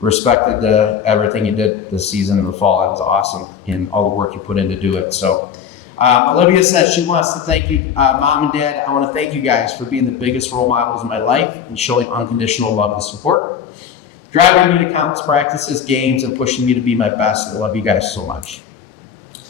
respected everything you did this season in the fall. That was awesome, and all the work you put in to do it. So Olivia says she wants to thank you, Mom and Dad. I want to thank you guys for being the biggest role models in my life and showing unconditional love and support, driving me to countless practices, games, and pushing me to be my best. I love you guys so much.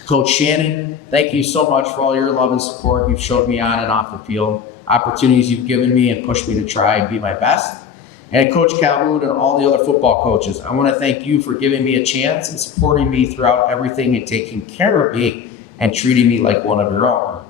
Coach Shannon, thank you so much for all your love and support you've showed me on and off the field, opportunities you've given me and pushed me to try and be my best. And Coach Calhoun and all the other football coaches, I want to thank you for giving me a chance and supporting me throughout everything and taking care of me and treating me like one of your own.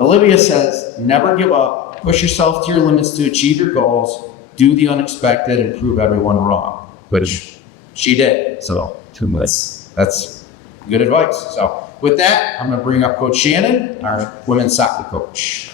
Olivia says, never give up, push yourself to your limits to achieve your goals, do the unexpected, and prove everyone wrong. Which she did, so that's good advice. So with that, I'm going to bring up Coach Shannon, our women's soccer coach.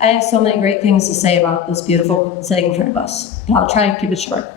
I have so many great things to say about this beautiful sitting in front of us, and I'll try and keep it short.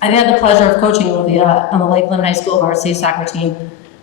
I've had the pleasure of coaching Olivia on the Lakeland High School varsity soccer team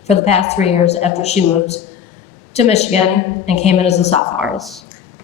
for the past 3 years after she moved to Michigan and came in as a sophomore.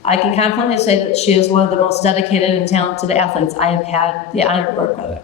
I can confidently say that she is one of the most dedicated and talented athletes I have had the honor to work with.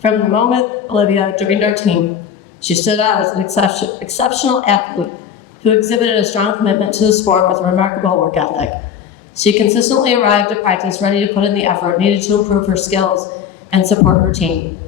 From the moment Olivia joined our team, she stood out as an exceptional athlete who exhibited a strong commitment to the sport with a remarkable work ethic. She consistently arrived at practice ready to put in the effort needed to improve her skills and support her team.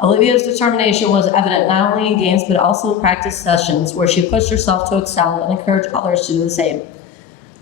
Olivia's determination was evident not only in games but also in practice sessions where she pushed herself to excel and encourage others to do the same.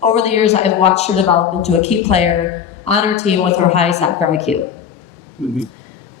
Over the years, I have watched her develop into a key player on her team with her high soccer IQ.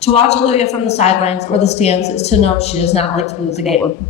To watch Olivia from the sidelines or the stands is to know she does not like to lose a game.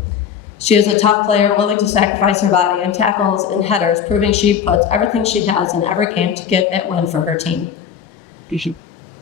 She is a tough player, willing to sacrifice her body in tackles and headers, proving she puts everything she has in every game to get that win for her team.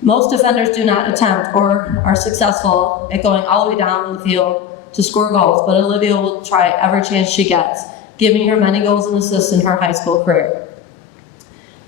Most defenders do not attempt or are successful at going all the way down the field to score goals, but Olivia will try every chance she gets, giving her many goals and assists in her high school career.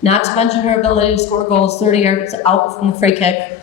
Not to mention her ability to score goals 30 yards out from the free kick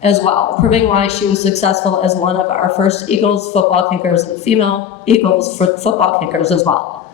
as well, proving why she was successful as one of our first Eagles football kickers and female Eagles football kickers as well.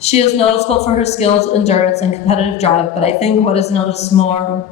She is noticeable for her skills, endurance, and competitive drive, but I think what is noticed more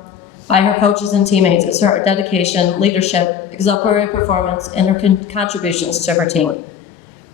by her coaches and teammates is her dedication, leadership, exemplary performance, and her contributions to her team,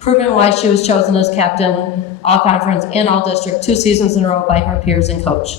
proving why she was chosen as captain, all-conference, and all-district 2 seasons in a row by her peers and coach.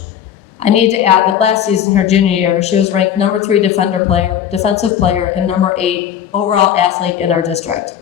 I need to add that last season, her junior year, she was ranked number 3 defensive player, and number 8 overall athlete in our district.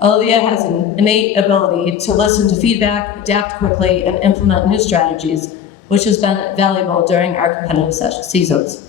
Olivia has an innate ability to listen to feedback, adapt quickly, and implement new strategies, which has been valuable during our competitive seasons.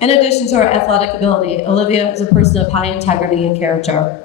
In addition to her athletic ability, Olivia is a person of high integrity and character.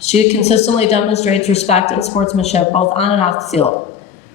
She consistently demonstrates respect and sportsmanship both on and off the field.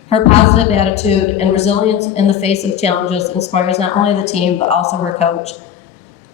Her positive attitude and resilience in the face of challenges inspires not only the team, but also her coach.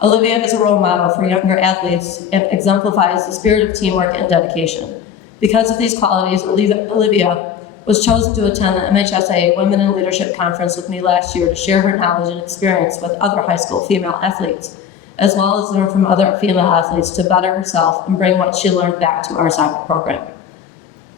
Olivia is a role model for younger athletes and exemplifies the spirit of teamwork and dedication. Because of these qualities, Olivia was chosen to attend the MHSA Women in Leadership Conference with me last year to share her knowledge and experience with other high school female athletes, as well as learn from other female athletes to better herself and bring what she learned back to our soccer program.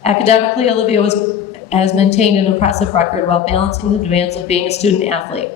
Academically, Olivia has maintained an impressive record while balancing the demands of being a student athlete.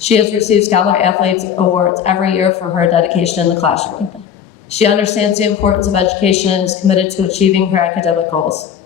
She has received Scholar Athletes Awards every year for her dedication in the classroom. She understands the importance of education and is committed to achieving her academic goals.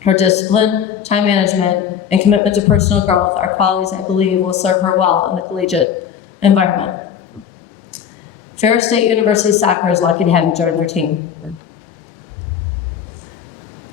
Her discipline, time management, and commitment to personal growth are qualities I believe will serve her well in the collegiate environment. Ferris State University Soccer is lucky to have you join their team.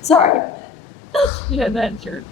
Sorry. Yeah, that's your.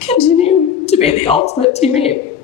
Continue to be the ultimate teammate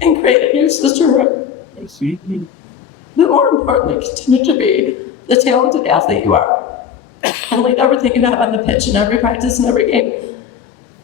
and create a new sisterhood. But more importantly, continue to be the talented athlete you are. And lead everything you have on the pitch in every practice and every game.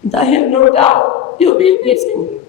And I have no doubt you'll be amazing.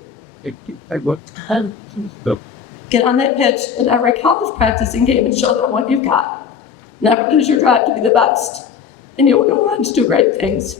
Get on that pitch in every college practice and game and show them what you've got. Never lose your drive to be the best. And you will go on to do great things.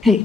Hey,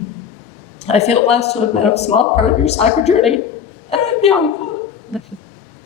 I feel blessed to have been a small part of your soccer journey. And I'm young.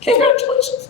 Congratulations.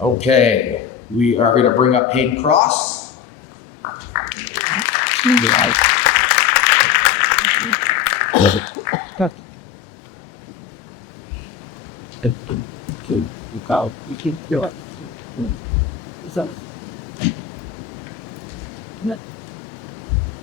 Okay, we are going to bring up Hayden Cross.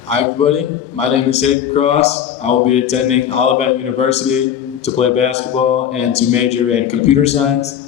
Hi everybody, my name is Hayden Cross. I will be attending Olivet University to play basketball and to major in computer science.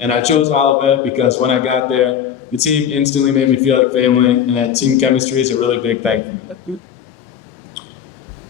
And I chose Olivet because when I got there, the team instantly made me feel like family, and that team chemistry is a really big thing.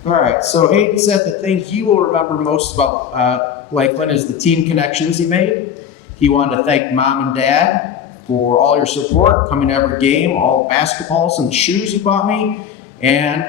All right, so Hayden said the thing he will remember most about Lakeland is the team connections he made. He wanted to thank Mom and Dad for all your support, coming to every game, all the basketballs and shoes you bought me, and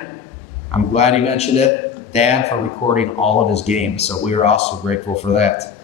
I'm glad he mentioned it, Dad for recording all of his games, so we are also grateful for that.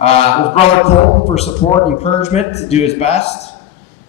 His brother Colton for support and encouragement to do his best,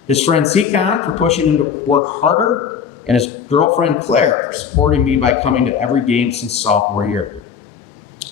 his friend Seacon for pushing him to work harder, and his girlfriend Claire for supporting me by coming to every game since sophomore year.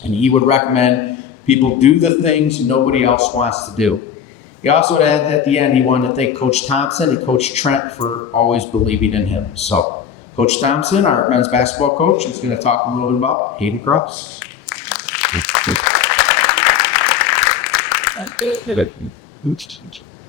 And he would recommend people do the things nobody else wants to do. He also added at the end he wanted to thank Coach Thompson and Coach Trent for always believing in him. So Coach Thompson, our men's basketball coach, is going to talk a little bit about Hayden Cross.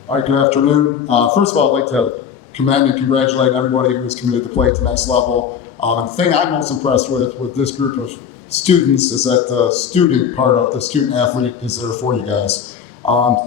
All right, good afternoon. First of all, I'd like to commend and congratulate everybody who's committed to play at the next level. The thing I'm most impressed with this group of students is that the student part of the student athlete is there for you guys.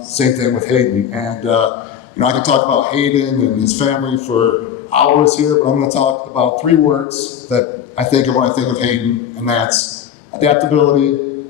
Same thing with Hayden. And, I can talk about Hayden and his family for hours here, but I'm going to talk about 3 words that I think of when I think of Hayden, and that's adaptability,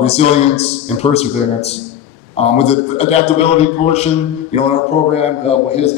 resilience, and perseverance. With the adaptability portion, in our program,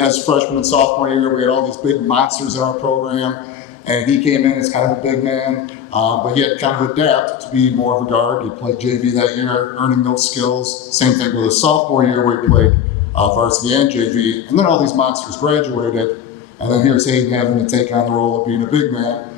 as freshman and sophomore year, we had all these big monsters in our program, and he came in as kind of a big man, but he had to kind of adapt to be more of a guard. He played JV that year, earning those skills. Same thing with his sophomore year, where he played varsity and JV, and then all these monsters graduated, and then here's Hayden having to take on the role of being a big man.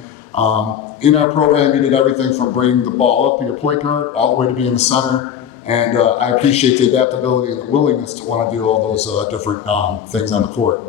In our program, he did everything from bringing the ball up to your point guard, all the way to being the center. And I appreciate the adaptability and the willingness to want to do all those different things on the court.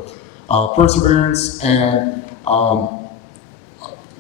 Perseverance, and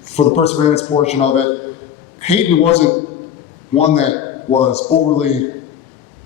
for the perseverance portion of it, Hayden wasn't one that was overly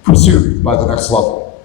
pursued by the next level.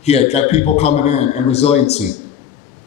He had kept people coming in and resiliency.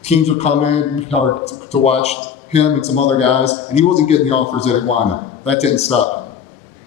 Teams would come in to watch him and some other guys, and he wasn't getting the offers that he wanted. That didn't stop him.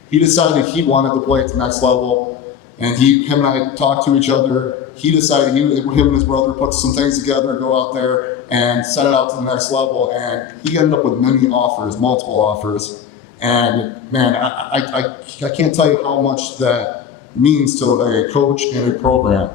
He decided he wanted to play at the next level, and him and I talked to each other. He decided him and his brother put some things together and go out there and set it out to the next level, and he ended up with many offers, multiple offers. And man, I can't tell you how much that means to a coach and a program.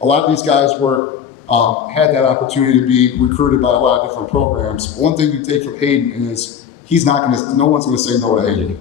A lot of these guys had that opportunity to be recruited by a lot of different programs. One thing you take from Hayden is no one's going to say no to Hayden.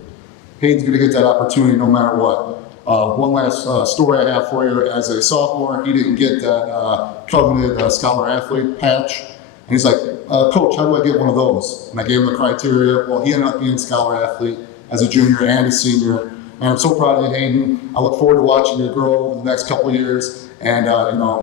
Hayden's going to get that opportunity no matter what. One last story I have for you. As a sophomore, he didn't get that coveted scholar athlete patch. And he's like, Coach, how do I get one of those? And I gave him the criteria. Well, he ended up being scholar athlete as a junior and a senior. And I'm so proud of you, Hayden. I look forward to watching you grow in the next couple of years. And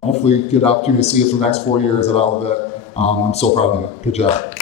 hopefully get an opportunity to see you for the next 4 years at Olivet. I'm so proud of you. Good job.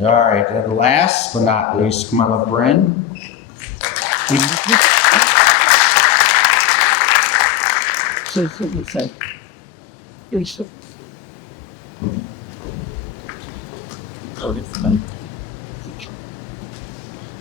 All right, and last but not least, come on up, Bren.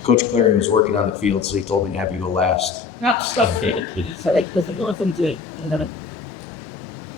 Coach Clary was working on the field, so he told me to have you go last.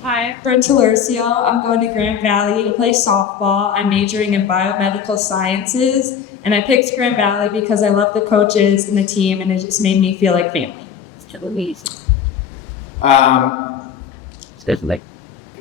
Hi, Brent Talercio. I'm going to Grand Valley to play softball. I'm majoring in biomedical sciences, and I picked Grand Valley because I love the coaches and the team, and it just made me feel like family.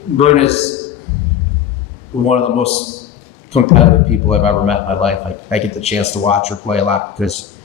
Bryn is one of the most competitive people I've ever met in my life. I get the chance to watch her play a lot because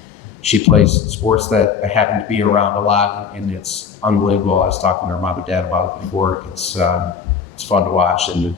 she plays sports that I happen to be around a lot, and it's unbelievable. I was talking to her mom and dad about it before. It's fun to watch, and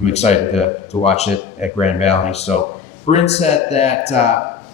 I'm excited to watch it at Grand Valley. So Bryn said that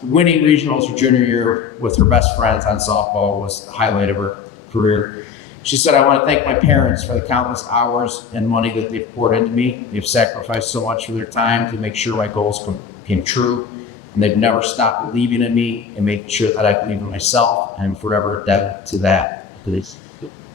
winning regionals her junior year with her best friends on softball was the highlight of her career. She said, I want to thank my parents for the countless hours and money that they've poured into me. They've sacrificed so much of their time to make sure my goals came true. And they've never stopped believing in me and making sure that I believe in myself. I'm forever indebted to that. The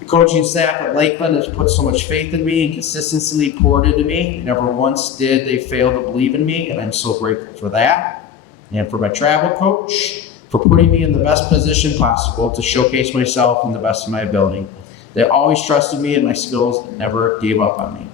coaching staff at Lakeland has put so much faith in me and consistently poured into me. Never once did they fail to believe in me, and I'm so grateful for that. And for my travel coach, for putting me in the best position possible to showcase myself in the best of my ability. They always trusted me and my skills and never gave up on me.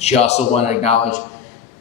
She also wanted to acknowledge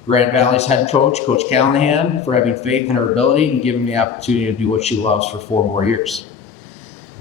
Grand Valley's head coach, Coach Callahan, for having faith in her ability and giving me the opportunity to do what she loves for 4 more years.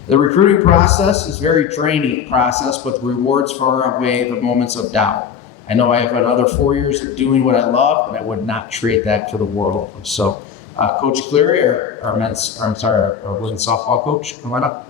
The recruiting process is a very draining process, but the rewards far outweigh the moments of doubt. I know I have another 4 years of doing what I love, and I would not trade that for the world. So, Coach Cleary, our women's softball coach, come on up.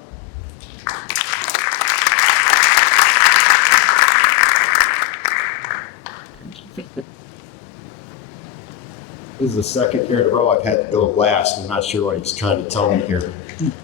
This is the second year in a row I've had to go last. I'm not sure what he's trying to tell me here.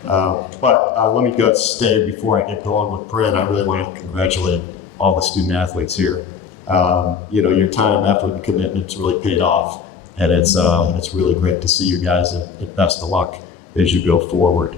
But let me go stay before I get going with Bryn. I really want to congratulate all the student athletes here. Your time, effort, and commitment's really paid off. And it's really great to see you guys, and best of luck as you go forward.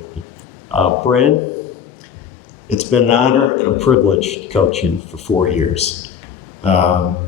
Bryn, it's been an honor and a privilege to coach you for 4 years.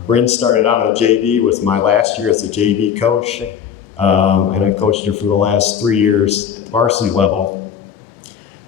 Bryn started out on JV with my last year as a JV coach, and I coached her for the last 3 years at the varsity level.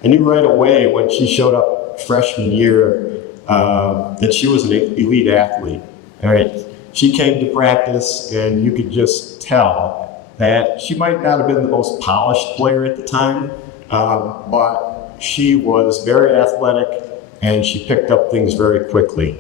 I knew right away when she showed up freshman year that she was an elite athlete. All right, she came to practice, and you could just tell that she might not have been the most polished player at the time, but she was very athletic, and she picked up things very quickly.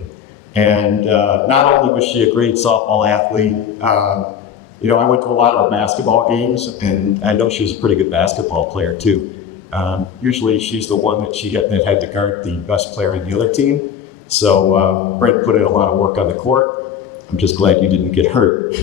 And not only was she a great softball athlete, I went to a lot of her basketball games, and I know she was a pretty good basketball player too. Usually she's the one that had to guard the best player in the other team. So Brent put in a lot of work on the court. I'm just glad you didn't get hurt.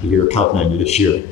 You're counting on you this year.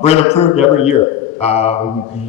Brent improved every year.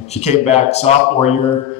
She came back sophomore year,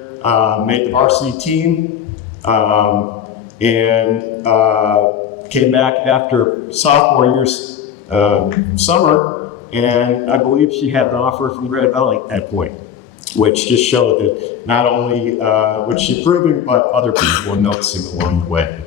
made the varsity team, and came back after sophomore year's summer, and I believe she had an offer from Grand Valley at that point, which just showed that not only was she improving, but other people were noticing along the way.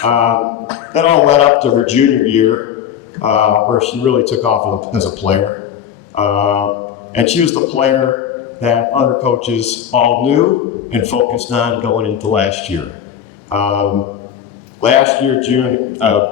That all led up to her junior year, where she really took off as a player. And she was the player that other coaches all knew and focused on going into last year. Last year,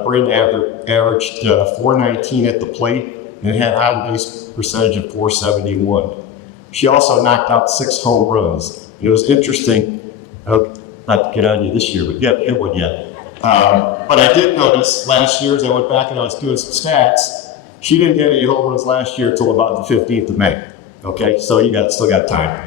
Bryn averaged 419 at the plate and had an on-base percentage of 471. She also knocked out 6 home runs. It was interesting, not to get on you this year, but yet it would yet. But I did notice last year, as I went back and I was doing some stats, she didn't get any home runs last year until about the 15th of May. Okay, so you still got time.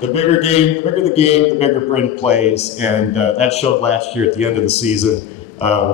The bigger the game, the bigger Bryn plays, and that showed last year at the end of the season.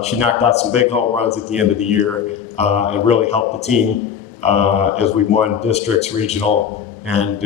She knocked out some big home runs at the end of the year and really helped the team as we won districts, regional, and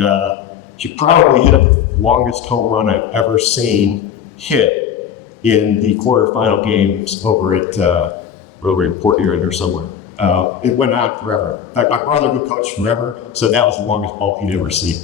she probably hit the longest home run I've ever seen hit in the quarterfinal games over in Port Huron or somewhere. It went on forever. In fact, my brother, who coached forever, said that was the longest ball he'd ever seen.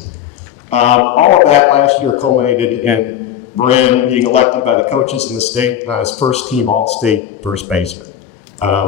All of that last year culminated in Bryn being elected by the coaches in the state as first team All-State first baseman.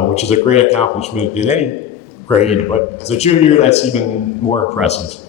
which is a great accomplishment in any grade, but as a junior, that's even more impressive.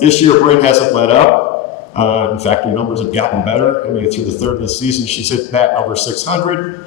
This year, Bryn hasn't let up. In fact, her numbers have gotten better. I mean, through the third of the season, she's hit bat number 600,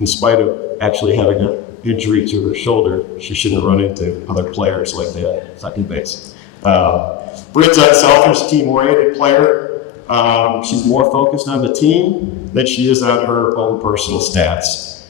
in spite of actually having an injury to her shoulder. She shouldn't run into other players like that, second base. Bryn's unselfish, team-oriented player. She's more focused on the team than she is on her own personal stats.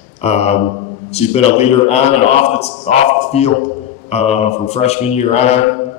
She's been a leader on and off the field from freshman year on,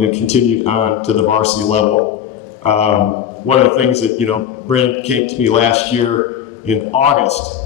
and continued on to the varsity level. One of the things that, Bryn came to me last year in August.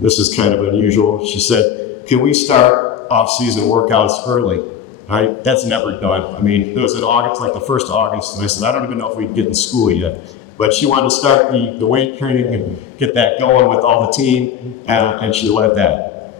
This is kind of unusual. She said, "Can we start off-season workouts early?" Right? That's never done. I mean, it was in August, like the 1st of August, and I said, I don't even know if we can get in school yet. But she wanted to start the weight training and get that going with all the team, and she led that.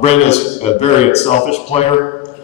Bryn is a very selfish player.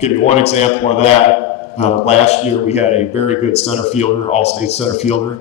Give you one example of that. Last year, we had a very good center fielder, all-state center fielder.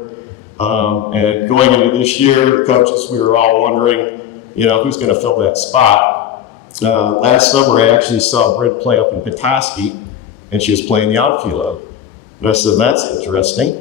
And going into this year, the coaches, we were all wondering, who's going to fill that spot. Last summer, I actually saw Bryn play up in Petoskey, and she was playing the outfield. And I said, that's interesting.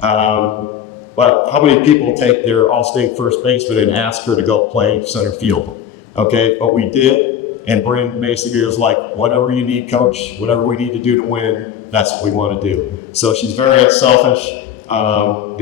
But how many people take their all-state first baseman and ask her to go play center field? Okay, but we did, and Bryn basically was like, whatever you need, coach, whatever we need to do to win, that's what we want to do. So she's very unselfish, and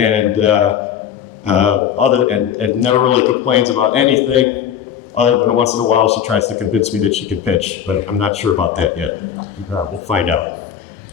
never really complains about anything. Other than once in a while, she tries to convince me that she can pitch, but I'm not sure about that yet. We'll find out.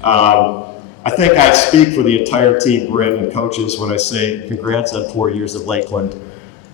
I think I speak for the entire team, Bryn, and coaches when I say congrats on 4 years at Lakeland.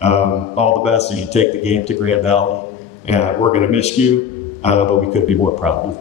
All the best as you take the game to Grand Valley. And we're going to miss you, but we couldn't be more proud of you.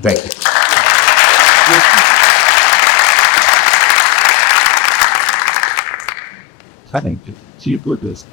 Thank you. I think she put this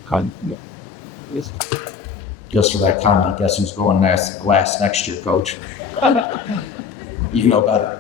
Just for that comment, guess who's going last next year, Coach? You know better.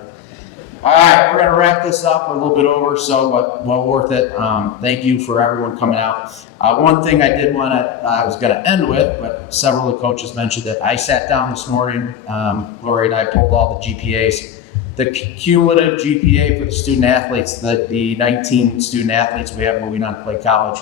All right, we're going to wrap this up. We're a little bit over, so well worth it. Thank you for everyone coming out. One thing I was going to end with, but several of the coaches mentioned that I sat down this morning. Lori and I pulled all the GPAs. The cumulative GPA for the student athletes, the 19 student athletes we have moving on to play college,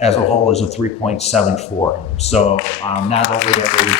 as a whole is a 3.74. So not only are we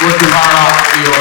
working hard off the field,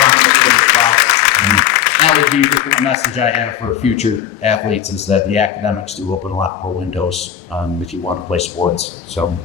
that would be the message I have for future athletes, is that the academics do open a lot more windows if you want to play sports. So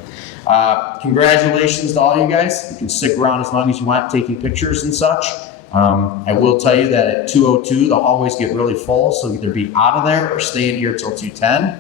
congratulations to all you guys. You can stick around as long as you want, taking pictures and such. I will tell you that at 2:02, the hallways get really full, so either be out of there or stay in here till 2:10.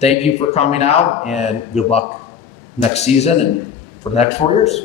Thank you for coming out, and good luck next season and for the next 4 years.